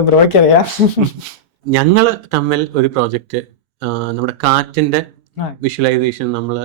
ബ്രോയ്ക്ക് അറിയാം. ഞങ്ങള് തമ്മിൽ ഒരു പ്രോജക്റ്റ്, നമ്മുടെ കാറ്റിന്റെ വിഷ്വലൈസേഷൻ നമ്മൾ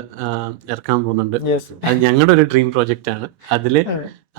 ഇറക്കാൻ പോകുന്നുണ്ട്. യെസ്. അത് ഞങ്ങളുടെ ഒരു ഡ്രീം പ്രോജക്റ്റ് ആണ്. അതില്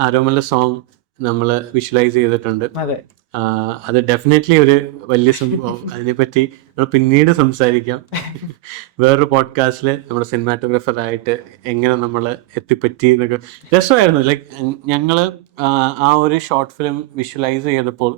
ആരോമലിന്റെ സോങ് നമ്മൾ വിഷ്വലൈസ് ചെയ്തിട്ടുണ്ട്. അതെ. അത് ഡെഫിനറ്റ്ലി ഒരു വലിയ സംഭവം. അതിനെപ്പറ്റി നമ്മൾ പിന്നീട് സംസാരിക്കാം. വേറൊരു പോഡ്കാസ്റ്റിൽ നമ്മുടെ സിനിമാറ്റോഗ്രാഫർ ആയിട്ട് എങ്ങനെ നമ്മൾ എത്തിപ്പറ്റി എന്നൊക്കെ രസമായിരുന്നു. ലൈക്ക് ഞങ്ങള് ആ ഒരു ഷോർട്ട് ഫിലിം വിഷ്വലൈസ് ചെയ്തപ്പോൾ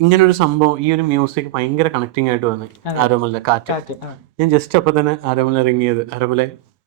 ഇങ്ങനെ ഒരു സംഭവം, ഈ ഒരു മ്യൂസിക് ഭയങ്കര കണക്റ്റിംഗ് ആയിട്ട് വന്നു. ആരോമലിന്റെ കാറ്റ്. ഞാൻ ജസ്റ്റ് അപ്പൊ തന്നെ ആരോമല ഇറങ്ങിയത്, ആരോമലെ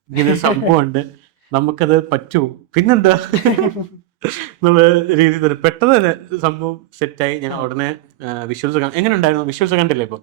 ഇങ്ങനെ ഒരു സംഭവം ഉണ്ട്, നമുക്കത് പറ്റൂ, പിന്നെന്താ എന്നുള്ള രീതിയിൽ തന്നെ പെട്ടെന്ന് തന്നെ സംഭവം സെറ്റായി. ഞങ്ങൾ ഉടനെ വിഷ്വൽസ് എങ്ങനെ ഉണ്ടായിരുന്നു? വിഷ്വൽസ് കണ്ടില്ലേ ഇപ്പൊ?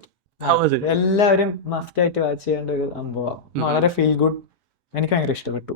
എല്ലാവരും മസ്റ്റ് ആയിട്ട് വാച്ച് ചെയ്യേണ്ട ഒരു സംഭവം. വളരെ ഫീൽ ഗുഡ്. എനിക്ക് ഭയങ്കര ഇഷ്ടപ്പെട്ടു.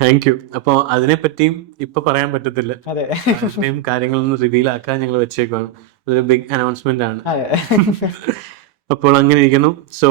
Thank you. അപ്പോൾ അതിനെപ്പറ്റിയും ഇപ്പൊ പറയാൻ പറ്റത്തില്ല. അതെ. കാര്യങ്ങളൊന്നും റിവീൽ ആക്കാൻ ഞങ്ങൾ വെച്ചേക്കാണ്. ഒരു ബിഗ് അനൗൺസ്മെന്റ് ആണ്. അതെ. അപ്പോൾ അങ്ങനെ ഇരിക്കുന്നു. സോ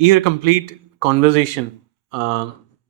ഈ ഒരു complete conversation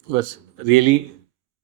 was really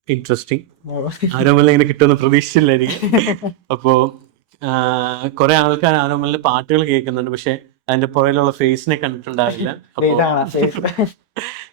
interesting. ആരോമല ഇങ്ങനെ കിട്ടുമെന്ന് പ്രതീക്ഷിച്ചില്ലായിരിക്കും. അപ്പോൾ കുറെ ആൾക്കാർ ആരോമലിന്റെ പാട്ടുകൾ കേൾക്കുന്നുണ്ട്, പക്ഷെ അതിന്റെ പുറകിലുള്ള ഫേസിനെ കണ്ടിട്ടുണ്ടാവില്ല.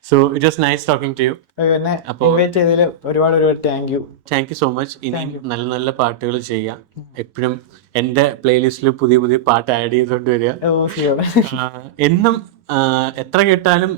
So it was nice talking to you. ഒരുപാട് thank you. Thank you so much. ഇനിയും നല്ല നല്ല പാട്ടുകൾ ചെയ്യാം. എപ്പോഴും എന്റെ പ്ലേലിസ്റ്റിൽ പുതിയ പുതിയ പാട്ട് ആഡ് ചെയ്തുകൊണ്ട് വരിക. എന്നും എത്ര കേട്ടാലും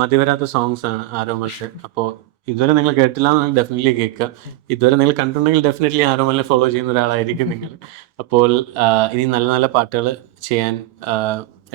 മതി വരാത്ത സോങ്സ് ആണ് ആരോമലിന്റെ. അപ്പോൾ ഇതുവരെ നിങ്ങൾ കേട്ടില്ല എന്നുണ്ടെങ്കിൽ ഡെഫിനറ്റ്ലി കേൾക്കുക. ഇതുവരെ നിങ്ങൾ കണ്ടിട്ടുണ്ടെങ്കിൽ ഡെഫിനറ്റ്ലി ആരോമലിനെ ഫോളോ ചെയ്യുന്ന ഒരാളായിരിക്കും നിങ്ങൾ. അപ്പോൾ ഇനി നല്ല നല്ല പാട്ടുകൾ ചെയ്യാൻ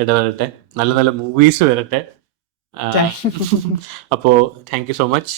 ഇടവരട്ടെ, നല്ല നല്ല മൂവീസ് വരട്ടെ. അപ്പോ thank you so much.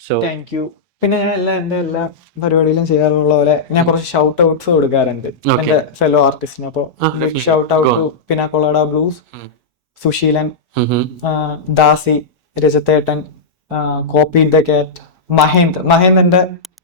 So thank you. പിന്നെ ഞാൻ എന്റെ എല്ലാ പരിപാടിയിലും ചെയ്യാറുള്ള പോലെ ഞാൻ കുറച്ച് ഷൗട്ട് ഔട്ട്സ് കൊടുക്കാറുണ്ട് എന്റെ ഫെലോ ആർട്ടിസ്റ്റിന്. അപ്പൊ shout out to Pinacolada Blues, Susheelan, Dasi, രജത്തേട്ടൻ, കോപ്പി ദ കാറ്റ്, മഹേന്ദ് എന്റെ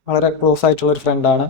വളരെ ക്ലോസ് ആയിട്ടുള്ള ഒരു ഫ്രണ്ടാണ്.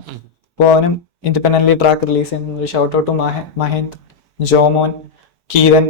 അപ്പോൾ അവനും ഇൻഡിപെൻഡന്റ്ലി ട്രാക്ക് റിലീസ് ചെയ്യുന്ന shout out to Mahend, Jomon, Keeran,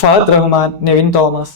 Fahad Rahman, Nevin Thomas,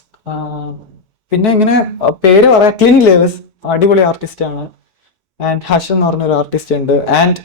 പിന്നെ ഇങ്ങനെ പേര് പറയാം, ക്ലിൻ ലേവിസ് അടിപൊളി ആർട്ടിസ്റ്റ് ആണ്. ആൻഡ് ഹഷൻ എന്ന് പറഞ്ഞൊരു ആർട്ടിസ്റ്റ് ഉണ്ട്. And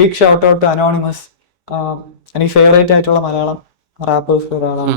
big shout out to anonymous, എനിക്ക് ഫേവറേറ്റ് ആയിട്ടുള്ള മലയാളം റാപ്പേഴ്സ് ഒരാളാണ്.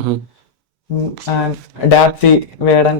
ഡാപ്സി, വേടൻ,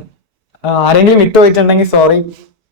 ആരെങ്കിലും വിട്ടുപോയിട്ടുണ്ടെങ്കിൽ സോറി.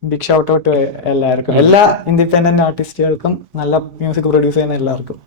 ബിഗ് ഷൗട്ട് ഔട്ട് എല്ലാവർക്കും, എല്ലാ ഇൻഡിപെൻഡന്റ് ആർട്ടിസ്റ്റുകൾക്കും, നല്ല മ്യൂസിക് പ്രൊഡ്യൂസ് ചെയ്യുന്ന എല്ലാവർക്കും.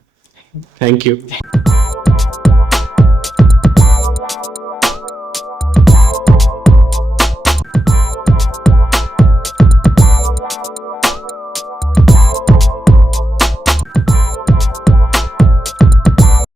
Thank U.